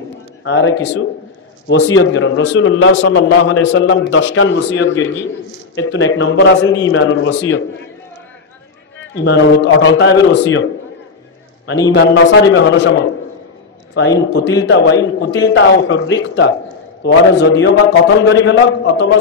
আরে কিছু ওসিয়ত করুন। রাসূলুল্লাহ সাল্লাল্লাহু আলাইহি ওয়াসাল্লাম 10 খান ওসিয়ত করগি। এতুন এক নম্বর আছে ঈমানুল ওসিয়ত, ঈমানুল অটলতায়ের ওসিয়ত, মানে ঈমান নসারিবে হলো সময় ফাইন কুতিলতা ওয়াইন কুতিলতা আও হুররিকতা, তোরে যদিও বা কতল করি ফেলক অথবা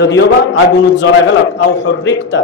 যদিও বা আগুনত জ্বলাই ফেলক, আও হুররিকতা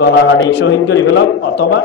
গলা হাড়ি শহীদ করি ফেলক, অথবা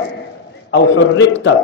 আও হুররিকতা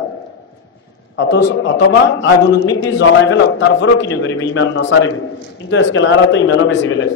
অথবা আগুনত মিটি জ্বলাই ফেলক, তারপরেও কিনে করিবে ঈমান নসারিবে। কিন্তু আজকে আর তো ঈমানও বেশি ফেলে,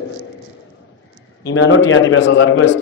ঈমানও টিয়া দিবে হাজার গোয়েস্ট,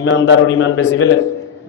ঈমানদারের ঈমান বেশি ফেলে,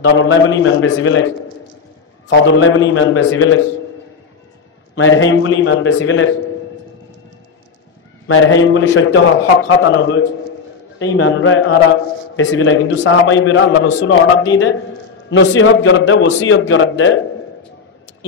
দরল্লাই বলে ঈমান বেশি ফেলে, ফদল্লাই বলে ঈমান বেশি ফেলে, মায়ের বলি ইমান বেশি ফেলে, মায়ের বলি সত্য হক হাতানো হয়েছে, এই ইমানরা আরা বেশি ফেলে। কিন্তু সাহাবাই বেরা আল্লাহ রসুল অর্ডার দিয়ে দেয়, নসিহত গরত দেয়, ওসিয়ত গরত দেয়,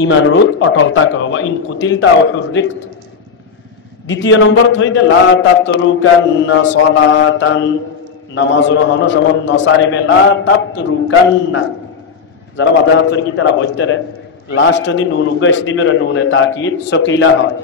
ইমান রুদ অটল থাকা বা ইন কুতিলতা আও হুররিকতা। দ্বিতীয় নম্বর হইতে লা তাতরুকান্না সালাতান, নামাজের হন সমান নসারিবে, লা তাতরুকান্না, যারা বাধা হাত করে কি তারা বলতে রে লাস্ট যদি নুন উগাইশ দিবে, নুনে তাকিদ সকিলা হয়,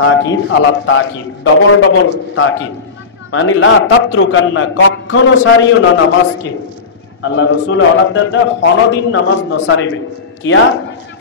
তাকিদ আলা তাকিদ, ডবল ডবল তাকিদ, মানে লা তাতরুকান্না, কখনো সারিও না নামাজকে। আল্লাহ রাসূল অর্ডার দেন হনদিন নামাজ নসারিবে, কিয়া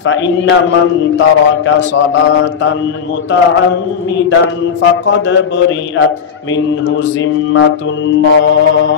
ফাইন্না মান তারাকা সালাতান মুতাআম্মিদান ফাকাদ বরিআত মিনহু জিম্মাতুল্লাহ।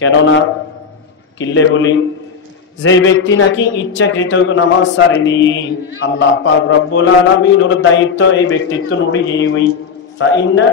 কেননা কিল্লে বলি, যে ব্যক্তি নাকি ইচ্ছাকৃত নামাজ সারি দি, আল্লাহ পাক রব্বুল আলামিনের দায়িত্ব এই ব্যক্তিত্ব নুড়ি গিয়ে ফাইন্না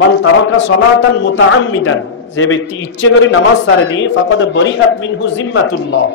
মান তারাকা সালাতান মুতাআম্মিদান, যে ব্যক্তি ইচ্ছে করে নামাজ সারি দি, ফাকাদ বরিআত মিনহু জিম্মাতুল্লাহ,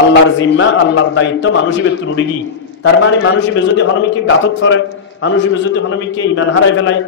আল্লাহর জিম্মা আল্লাহর দায়িত্ব মানুষের নুড়ি গিয়ে। তার মানে মানুষের যদি হনমিকে গাতত করে, মানুষের যদি হনমিকে ঈমান হারাই ফেলায়,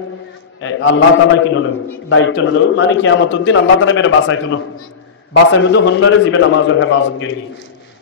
আল্লাহ তাআলা কি নলেন দায়িত্ব নল, মানে কিয়ামতের দিন আল্লাহ তাআলা বের বাঁচাইতো না, বাঁচাই মধ্যে হন্নরে জীবে নামাজের হেফাজত করি।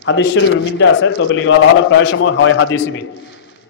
হাদিস শরীফের মধ্যে আছে, তবে আল্লাহ প্রায় সময় হয়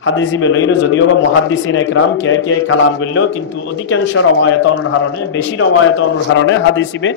হাদিসিবে লইলে যদিও বা মুহাদ্দিসিন একরাম কে কে কালাম করলেও, কিন্তু অধিকাংশ রওয়ায়াত অনুধারণে, বেশি রওয়ায়াত অনুধারণে হাদিসিবে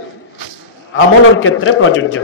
আমলের ক্ষেত্রে প্রযোজ্য।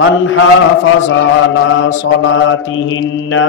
মান হাফাযা আলা সালাতিহিন্না,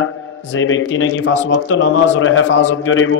যে ব্যক্তি নাকি পাঁচ ওয়াক্ত নামাজের হেফাজত করিব,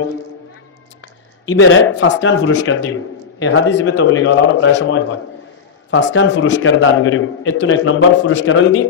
ইবেরে ফাস্টান পুরস্কার দিব। এই হাদিসিবে তবে আল্লাহ প্রায় সময় হয় ফাস্টান পুরস্কার দান করিব। এর এক নম্বর পুরস্কার হল দি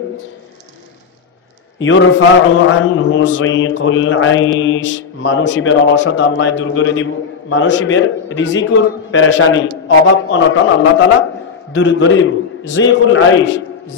ইউরফাউ আনহু যায়কুল আইশ, মানুষিবের অলসতা আল্লাহ দূর করে দিব, মানুষিবের রিজিকুর পেরেশানি অভাব অনটন আল্লাহ তাআলা দূর করে দিব। যায়কুল আইশ,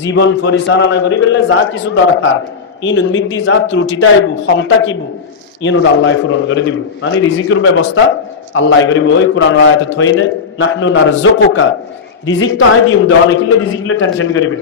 জীবন পরিচালনা করি বললে যা কিছু দরকার, ইন উম্মিদি যা ত্রুটিটা আইব ক্ষমতা কিব, ইনুর আল্লাহ পূরণ করে দিব, মানে রিজিকুর ব্যবস্থা আল্লাহ করিব। ওই কোরআন আয়াতে থই দে নাহনু নারযুকুকা, রিজিক তো আই দিম দেওয়া নাকিলে রিজিকলে টেনশন করিবে,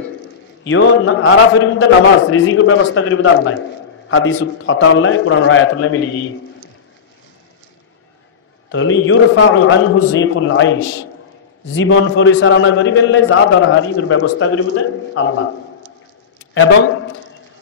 ইয়ো আরাফের মধ্যে নামাজ রিজিকের ব্যবস্থা করিবে আল্লাহ, হাদিস হতা আল্লাহ কোরআন আয়াতুল্লাহ মিলি। তাহলে ইউরফাউ আনহু যায়কুল আইশ, জীবন পরিচালনা করিবে যা দরকার ইনুর ব্যবস্থা করিবে আল্লাহ। এবং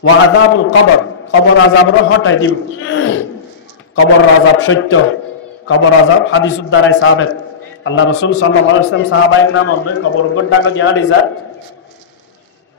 ওয়া আযাবুল কবর, কবর আযাবর হটাই দিব। কবর আযাব সত্য, কবর আযাব হাদিসুদ দ্বারাই সাবিত। আল্লাহ রাসূল সাল্লাল্লাহু আলাইহি ওয়াসাল্লাম সাহাবায়ে কেরাম অন্য কবর গড্ডা গিয়া দিজা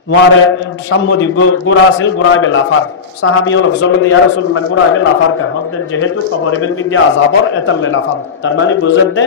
ওয়ারে সাম্মদি গোরা আছিল, গোরা বেলাফার সাহাবী হল ফজল ইয়া রাসূলুল্লাহ গোরা বেলাফার কা হদ যেহেতু কবর ইবেন বিদ্যা আযাবর এতাল লাফার, তার মানে বুঝাত দে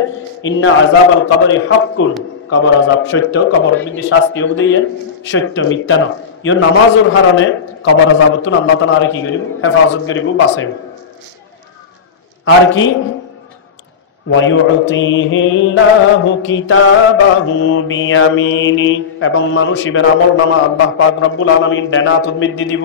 ইন্না আযাবাল কবরি হাক্কুন, কবর আযাব সত্য, কবর বিদ্যা শাস্তি উবদিয়ে সত্য মিথ্যা না। ইও নামাজের কারণে কবর আযাবতুন আল্লাহ তাআলা আর কি করিব, হেফাজত করিব, বাঁচাইব। আর কি ওয়ায়ুতিহিল্লাহু কিতাবাহু বিয়ামিনি, এবং মানুষের আমলনামা আল্লাহ পাক রব্বুল আলামিন ডান হাতত মিদ্দি দিব।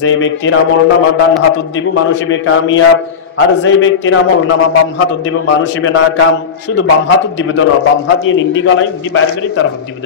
যে ব্যক্তির আমলনামা ডান হাতত দিব মানুষিবে কামিয়াব, আর যে ব্যক্তির আমলনামা বাম হাতত দিব মানুষিবে নাকাম। শুধু বাম হাতত দিব তো না, বাম হাত দিয়ে নিন্দি গলাই দি বাইরে করে তার হাত দিব,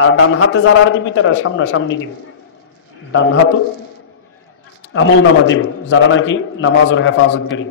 আর ডান হাতে যারা দিব তারা সামনাসামনি দিব। ডান হাত আমলনামা দিব যারা নাকি নামাজের হেফাজত করি।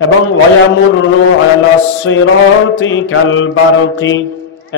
এবং ওয়ায়ামুরু আলাস সিরাতি কাল বারকি,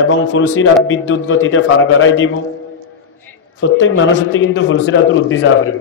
এবং ফুলসিরাত বিদ্যুৎ গতিতে পার করাই দিব। প্রত্যেক মানুষের কিন্তু ফুলসিরাতুর উদ্দি যা পারিব,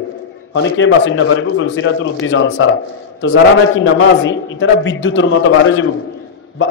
অনেকে বাঁচিন না পারিব ফুলসিরাতুর উদ্দি জন সারা। তো যারা নাকি নামাজি ইতারা বিদ্যুতের মতো বাড়ে যাব,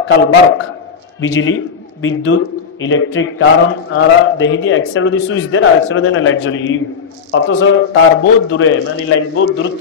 কাল বারক বিজলি বিদ্যুৎ ইলেকট্রিক। কারণ আরা দেখি দিয়ে এক সাইড দিয়ে সুইচ দেয় আর এক সাইড দিয়ে লাইট জ্বলি, অথচ তার বহুত দূরে মানে লাইট বহুত দূরত্ব,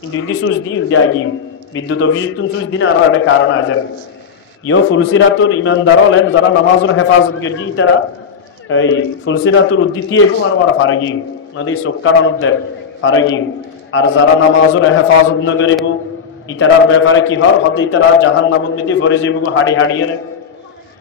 কিন্তু ইদি সুইচ দিয়ে ইদি আগিয়ে বিদ্যুৎ অফিস সুইচ দিন আর একটা কারণ আছে। ইও ফুলসিরাতুর ইমানদার হলেন যারা নামাজের হেফাজত করি, তারা এই ফুলসিরাতুর উদ্দিতি এবং আর ফারাগি মানে চোখ কাটানোর দেয় ফারাগি। আর যারা নামাজের হেফাজত না করিব ইতারার ব্যাপারে কি হল, হতে ইতারা জাহান্নামত মিতি ফরে যাইব হাড়ি হাড়িয়ে।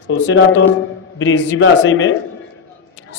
ফুলসিরাতুর ব্রিজ জিবা আছেইবে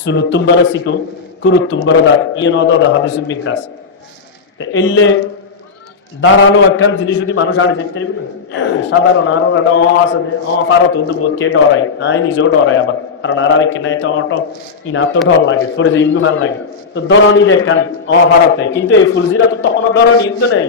সুলুত্তুম্বার সিকুম কুরুত্তুম্বার দার ইয়ে নদা হাদিসুল বিকাশ এলে দাঁড়ালো একখান জিনিস যদি মানুষ আড়ে যেতে পারবে না। সাধারণ আরো একটা আছে পারত বোধ কে ডরাই, আই নিজেও ডরাই আবার, কারণ আর আরেক নাই তো অটো ইনার তো ডর লাগে, ফরে যে ইন্দু ভাল লাগে তো দরনি দেখান পারতে। কিন্তু এই ফুলজিরা তো তখনও দরনি ইন্দু নেই,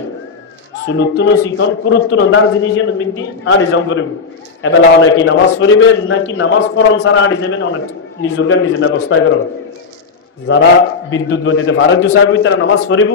সুলুত্তুন শিখন কুরুত্তুন দার জিনিস মিন্দি আড়ি জম করিব। এবেলা অনেকে নামাজ পড়িবেন নাকি নামাজ পড়ন ছাড়া আড়ি যাবেন, অনেক নিজের নিজে ব্যবস্থা করবেন। যারা বিদ্যুৎ গতিতে ভারত চাইবি তারা নামাজ পড়িব,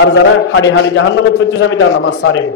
আর যারা হাড়ি হাড়ি জাহান্নামত পড়তে চাইবি তারা নামাজ ছাড়িব।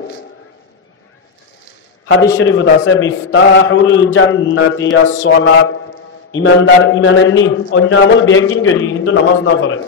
হাদিস শরীফত আছে মিফতাহুল জান্নাতি আস-সালাত, ইমানদার ইমানের নি অন্য আমল বেগিন করি কিন্তু নামাজ না পড়ে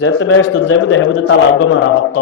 যেতে বেহেশত যাইব, দেখাবো যে তালা আগ মারা হত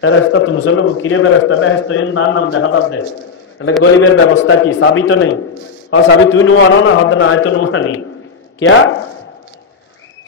ফেরেশতা তো মুসলমান কিরে ফেরেশতা বেহেশত এর নাম দেখা যাবে। তাহলে গরিবের ব্যবস্থা কি? সাবি তো নেই, আর সাবি তুই নো আনো না হদ না আয় তো নো আনি क्या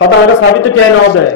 पता है साबित क्या ना होता है,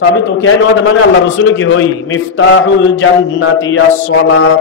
साबित तो क्या ना होता है माने अल्लाह रसूल की होई मिफ्ताहुल जन्नति अस्सलात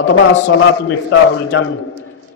अथवा अस्सलातु मिफ्ताहुल जन्न,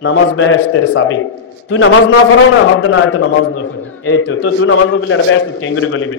नामाज बेहेश्तेर साबी। তুই নামাজ না পড়ো না হদ না আয় তো নামাজ না পড়ি এই তো তুই নামাজ না পড়লে এটা বেহেশত কেঙ্গুরি গলিবে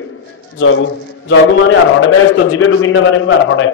জগু জগু মানে আর হড়ে বেহেশত জিবে ডুবিন না পারে আর হড়ে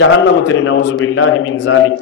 জাহান্নাম তেরি নাউযুবিল্লাহি মিন যালিক।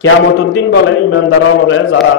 কিয়ামতের দিন বলে ইমানদাররা বলে যারা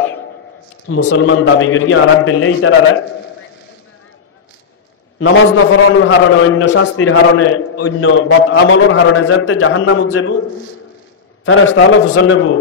মুসলমান দাবি করি আর দিলে ইতারারা নামাজ না পড়ানোর কারণে অন্য শাস্তির কারণে অন্য বদ আমলের কারণে যাতে জাহান্নামত যাবো ফেরেশতা হলো ফুসলবু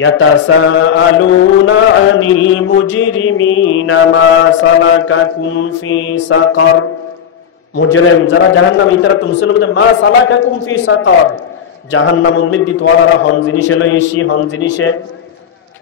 ইয়াতাসাআলুনা আনিল মুজরিমিনা মা সালাকাকুম ফি সাকার, মুজরিম যারা জাহান্নামী তারা তো মুসলবু মা সালাকাকুম ফি সাকার, জাহান্নামত মিদ্দি তোয়ারা হন জিনিসে লইছি হন জিনিসে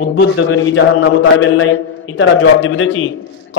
উদ্বুদ্ধ করি জাহান্নামত আইবেন লাই। ইতারা জবাব দিবে দেখি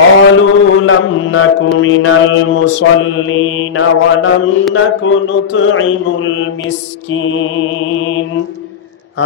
قالوا لم نك من المصلين ولم نك نطعم المسكين,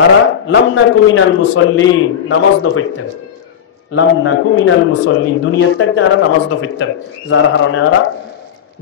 আরা লাম নাকু মিনাল মুসাল্লিন নামাজ না পড়তেন, লাম নাকু মিনাল মুসাল্লিন দুনিয়ার থাকতে আরা নামাজ না পড়তেন যার কারণে আরা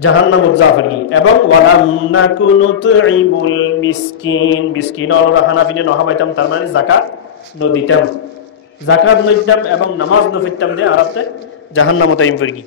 জাহান্নামত যাবেন। এবং ওয়ালাম নাকু নুতঈমুল মিসকিন, মিসকিন ওরা হানাফিনে নহাবাইতাম তার মানে যাকাত ন দিতাম, যাকাত নইতাম এবং নামাজ ন পড়তাম দে আরাতে জাহান্নামত আইম পড়ি।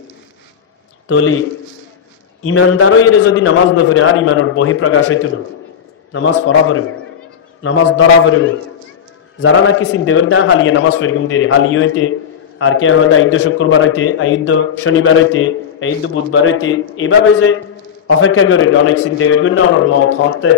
তলি ইমানদারই এর যদি নামাজ না পড়ে আর ইমানের বহিঃপ্রকাশ হইতো না, নামাজ পড়া পড়বে নামাজ ধরা পড়বে। যারা নাকি চিন্তা করে না হালিয়ে নামাজ পড়িম দেরি হালিয়ে হইতে আর কে হয় ঈদ শুক্রবার হইতে ঈদ শনিবার হইতে ঈদ বুধবার হইতে এইভাবে যে অপেক্ষা করে অনেক চিন্তা করি না ওনার মত হতে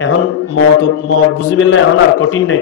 এখন মত মত বুঝি পেলে এখন আর কঠিন নাই,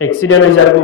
অ্যাক্সিডেন্ট হয়ে যাবো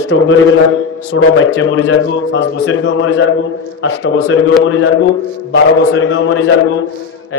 স্ট্রোক ধরে পেলাম ছোট বাচ্চা মরে যাবো, 5 বছর কেউ মরে যাবো, 8 বছর কেউ মরে যাবো, 12 বছর কেউ মরে যাবো,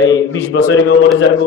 এই 20 বছর কেউ মরে যাবো,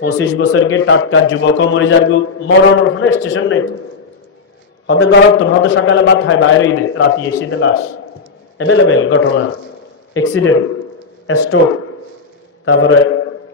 25 বছর কে টাটকা যুবক মরে যাবো। মরণের কোনো স্টেশন নেই। হতে গরত হতে সকালে বাদ হয় বাইরে দে, রাতে এসে দে লাশ অ্যাভেলেবেল ঘটনা, অ্যাক্সিডেন্ট, স্ট্রোক, তারপরে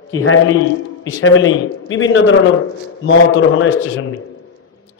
কি হ্যাভলি পিসাবলি বিভিন্ন ধরনের মতর হন স্টেশন নেই।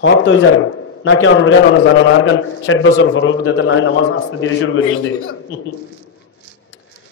হত তো যাবে নাকি অন্য গান অনেক জানো না, আর গান 60 বছর পর যাতে লাইন নামাজ আসতে ধীরে শুরু করে দে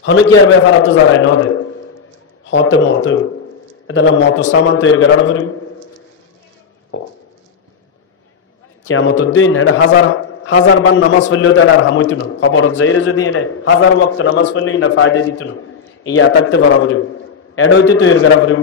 হনে কি আর ব্যাপার তো জানাই না দে হতে মত এটা মত সামান তৈরি করার পরে কিয়ামতের দিন এটা হাজার বার নামাজ পড়লেও তার আর হামইতো না। খবর যাইরে যদি এটা 1000 ওয়াক্ত নামাজ পড়লেই না ফায়দা দিত না। এই আতাকতে বরাবর এটা হইতে তৈরি করা পরে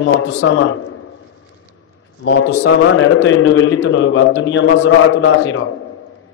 মতুসামান এটা তো এন্ড গেলি তো নয়। আর দুনিয়া মাজরাআতুল আখিরা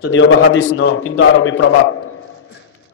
যদিও বা হাদিস ন, কিন্তু আরবি প্রবাদ।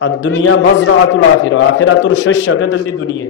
আর দুনিয়া মাজরাআতুল আখিরা, আখিরাতুর শস্যকে দিল্লি দুনিয়া।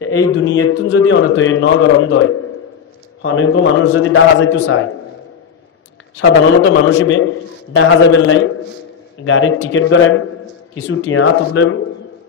এই দুনিয়ার তুন যদি অনেক ন গরম হয়, অনেক মানুষ যদি ডাহা যাইতে চায়, সাধারণত মানুষ হিসেবে দেখা যাবে নাই গাড়ির টিকিট করেন, কিছু টিয়া তুললেন,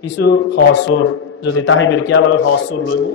কিছু হসর যদি তাহিবের কি আলাদা হসর লইব,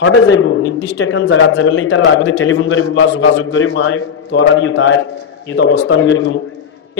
হটে যাইব নির্দিষ্ট একখান জায়গা যাবে তার আগে টেলিফোন করিব বা যোগাযোগ করি মায় তোরা দিও তার ইয়ে অবস্থান করিব,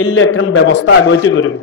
এলে একখান ব্যবস্থা আগইতে করিব।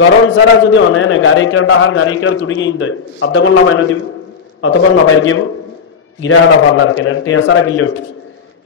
গরম ছাড়া যদি অনেক গাড়ি কেউ ডাহার গাড়ি কেউ তুড়ি গিয়ে দেয় আধা করলাম মাইনে দিব, অতক্ষণ নবাই গিয়ে গিরাহাটা ভাবলার কেন টিয়া ছাড়া কিনলে উঠ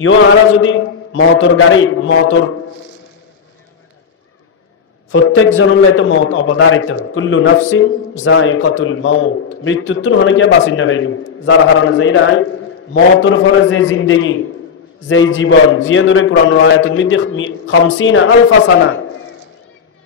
ইও আরা যদি মতর গাড়ি মতর প্রত্যেক জনের তো মত অবধারিত। কুল্লু নাফসিন যায়িকাতুল মাউত, মৃত্যুর তো হনে কি বাঁচিন না পাইল। যার হারানো যাই রাই মতর ফলে যে জিন্দেগি, যে জীবন জিয়ে ধরে কোরআন আয়াতুল মধ্যে 50 আলফ সানা,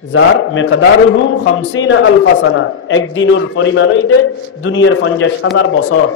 যার মিকদারুহু 50 আলফ সানা, একদিনের পরিমাণ হইতে দুনিয়ার 50,000 বছর।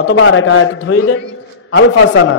অথবা আর এক আয়াত হইতে আলফ সানা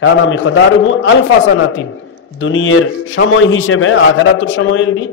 কারণ মিকদারুহু আলফ সানাতিন, দুনিয়ার সময় হিসেবে আখিরাতের সময় দি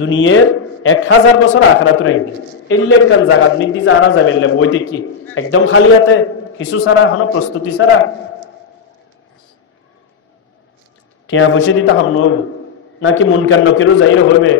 দুনিয়ার 1000 বছর আখিরাতের আইদি। এলে কান জায়গাত মিদি যারা যাবে বইতে কি একদম খালি হাতে কিছু ছাড়া হন প্রস্তুতি ছাড়া টিয়া বসে দিতে হাম নব নাকি মুনকার নকিরও যাইরে হইবে।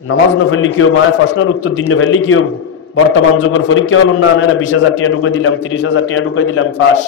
নামাজ না ফেললি কি হবো, প্রশ্নের উত্তর দিন ফেললি কি হবো। বর্তমান যুগের পরীক্ষা হল না 20,000 টাকা ঢুকে দিলাম, 30,000 টাকা ঢুকে দিলাম, ফাঁস।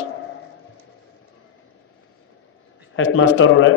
হেডমাস্টাররা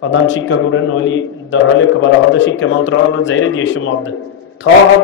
প্রধান শিক্ষক নলি ধরলে কবার হতে শিক্ষা মন্ত্রণালয় যাইরে দিয়ে মধ্যে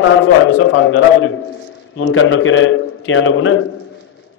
তার 5 বছর ফাঁস গড়া করি মুনকার নকিরে টিয়া লোগুনে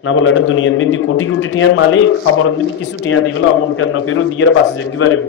না বলে এটা দুনিয়ার মধ্যে কোটি কোটি টিয়ার মালিক, খবরের মধ্যে কিছু টিয়া দিবল মুনকার নকিরও দিয়ে বাঁচে যাই পারিব।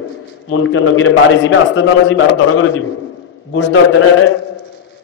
মুনকার নকিরে বাড়ি যাবে, আস্তে দানা যাবে, আর ধরা করে দিব ঘুষ দর দেনা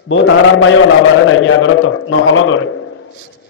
বহুত আর বাইও লাভ আর নাই ইয়া করে তো নহল করে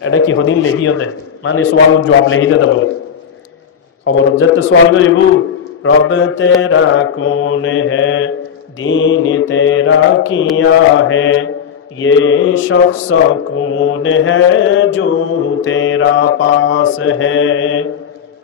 এটা কি হদিন লেখিও দেয় মানে সোয়াল জবাব লেখি দে বলে খবর যেতে সোয়াল করিব। রব তেরা কোন হ্যাঁ दीन तेरा किया है, ये शख्स कौन है जो तेरा पास है।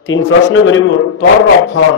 3 প্রশ্ন করিব তোর রব হন,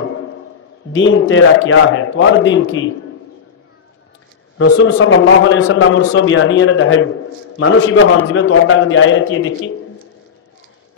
দিন তেরা কিয়া হে, তোর দিন কি। রাসূল সাল্লাল্লাহু আলাইহি ওয়াসাল্লামের সব ইয়ানিয়ে দেখাইব মানুষ ইবা হন জিবে তোর টাকা দিয়ে আইরে দিয়ে দেখি।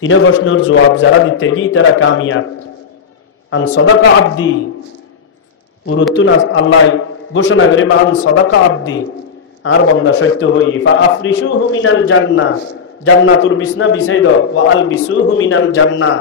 3 প্রশ্নের জবাব যারা দিতে গিয়ে তারা কামিয়াব। আন সাদাকা আব্দি, উরুতুন আল্লাহ ঘোষণা করে মান সাদাকা আব্দি, আর বান্দা সত্য হই ফা আফরিশুহু মিনাল জান্নাহ, জান্নাতুর বিছনা বিছাই দাও, ওয়া আলবিসুহু মিনাল জান্নাহ,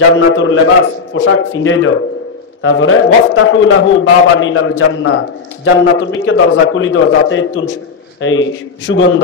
জান্নাতুর লেবাস পোশাক পিন্দাই দাও। তারপরে ওয়াফতাহু লাহু বাবান ইলাল জান্নাহ, জান্নাতুর দিকে দরজা খুলি দাও যাতে এই সুগন্ধ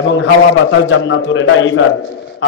এবং হাওয়া বাতাস জান্নাতুর এটা ইভার।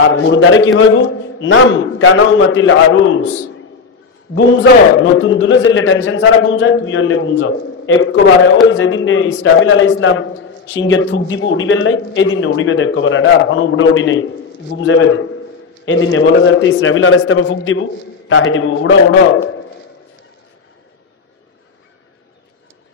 আর মুরদারে কি হইব নাম কানাউমাতিল আরুস, গুমজ নতুন দুলে যে টেনশন ছাড়া গুম যায় তুই হইলে গুমজ একবারে ওই যেদিন ইসরাফিল আলাইহিস সালাম সিংহের থুক দিব উড়িবেন নাই এই দিনে উড়িবে দেখ একবারে এটা আর হন উড়ে উড়ি নেই গুম যাবে এই দিনে বলে যাতে ইসরাফিল আলাইহিস সালাম ফুক দিব তাহে দিব উড়ো উড়ো।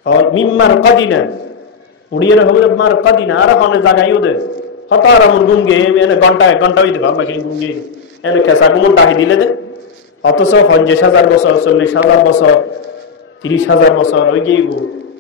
আর মিম্মার কাদিনা উড়িয়ে হবে মার কাদিনা আর হনে জাগাইও দে হতার আমর গুম গে এনে ঘন্টা হইতে বাবা কি গুম গে এনে কেসা গুম তাহে দিলে দে। অথচ 50,000 বছর 40,000 বছর 30,000 বছর ওই গিয়েব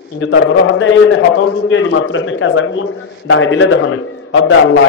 কিন্তু তারপরে হদে হত গুঙ্গে মাত্র কাঁচা গুণ ডাহে দিলে দেখো হদে আল্লাহ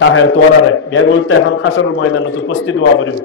ডাহের তোয়ারে বিয়া বলতে এখন হাসরের ময়দানে উপস্থিত হওয়া পড়িব।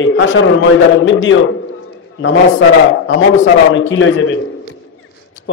এই হাসরের ময়দানের মধ্যেও নামাজ ছাড়া আমল ছাড়া অনেক কি লই যাবে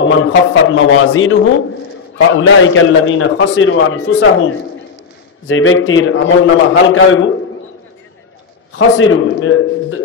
ওমান খাফফাত মাওয়াজিনুহু ফাউলাইকা আল্লাযীনা খাসিরু আনফুসাহুম, যে ব্যক্তির আমলনামা হালকা হইব, খাসিরু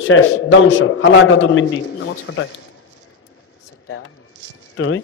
শেষ, ধ্বংস, হালাকাতুন মিদ্দি। নামাজ ছটায় তুমি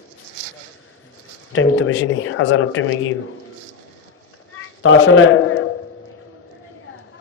টাইম তো বেশি নেই, আজানের টাইমে গিয়ে তো আসলে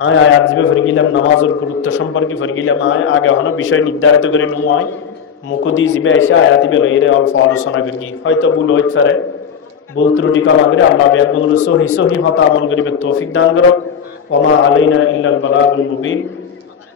আমি আয়াত জিবে ফিরে গেলাম, নামাজের গুরুত্ব সম্পর্কে ফিরে গেলাম। আগে হনো বিষয় নির্ধারিত করে নয় মুকুদি জিবে এসে আয়াতি বেলো এর অল্প আলোচনা করি, হয়তো ভুল হইতে পারে, ভুল ত্রুটি করা করে আল্লাহ বিয়াগুলো সহি হতা আমল করিবে তৌফিক দান করো। ওমা আলাইনা ইল্লাল বালাগুল মুবিন।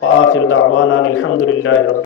ওয়া আখিরু দাওয়ানা আলহামদুলিল্লাহি রাব্বিল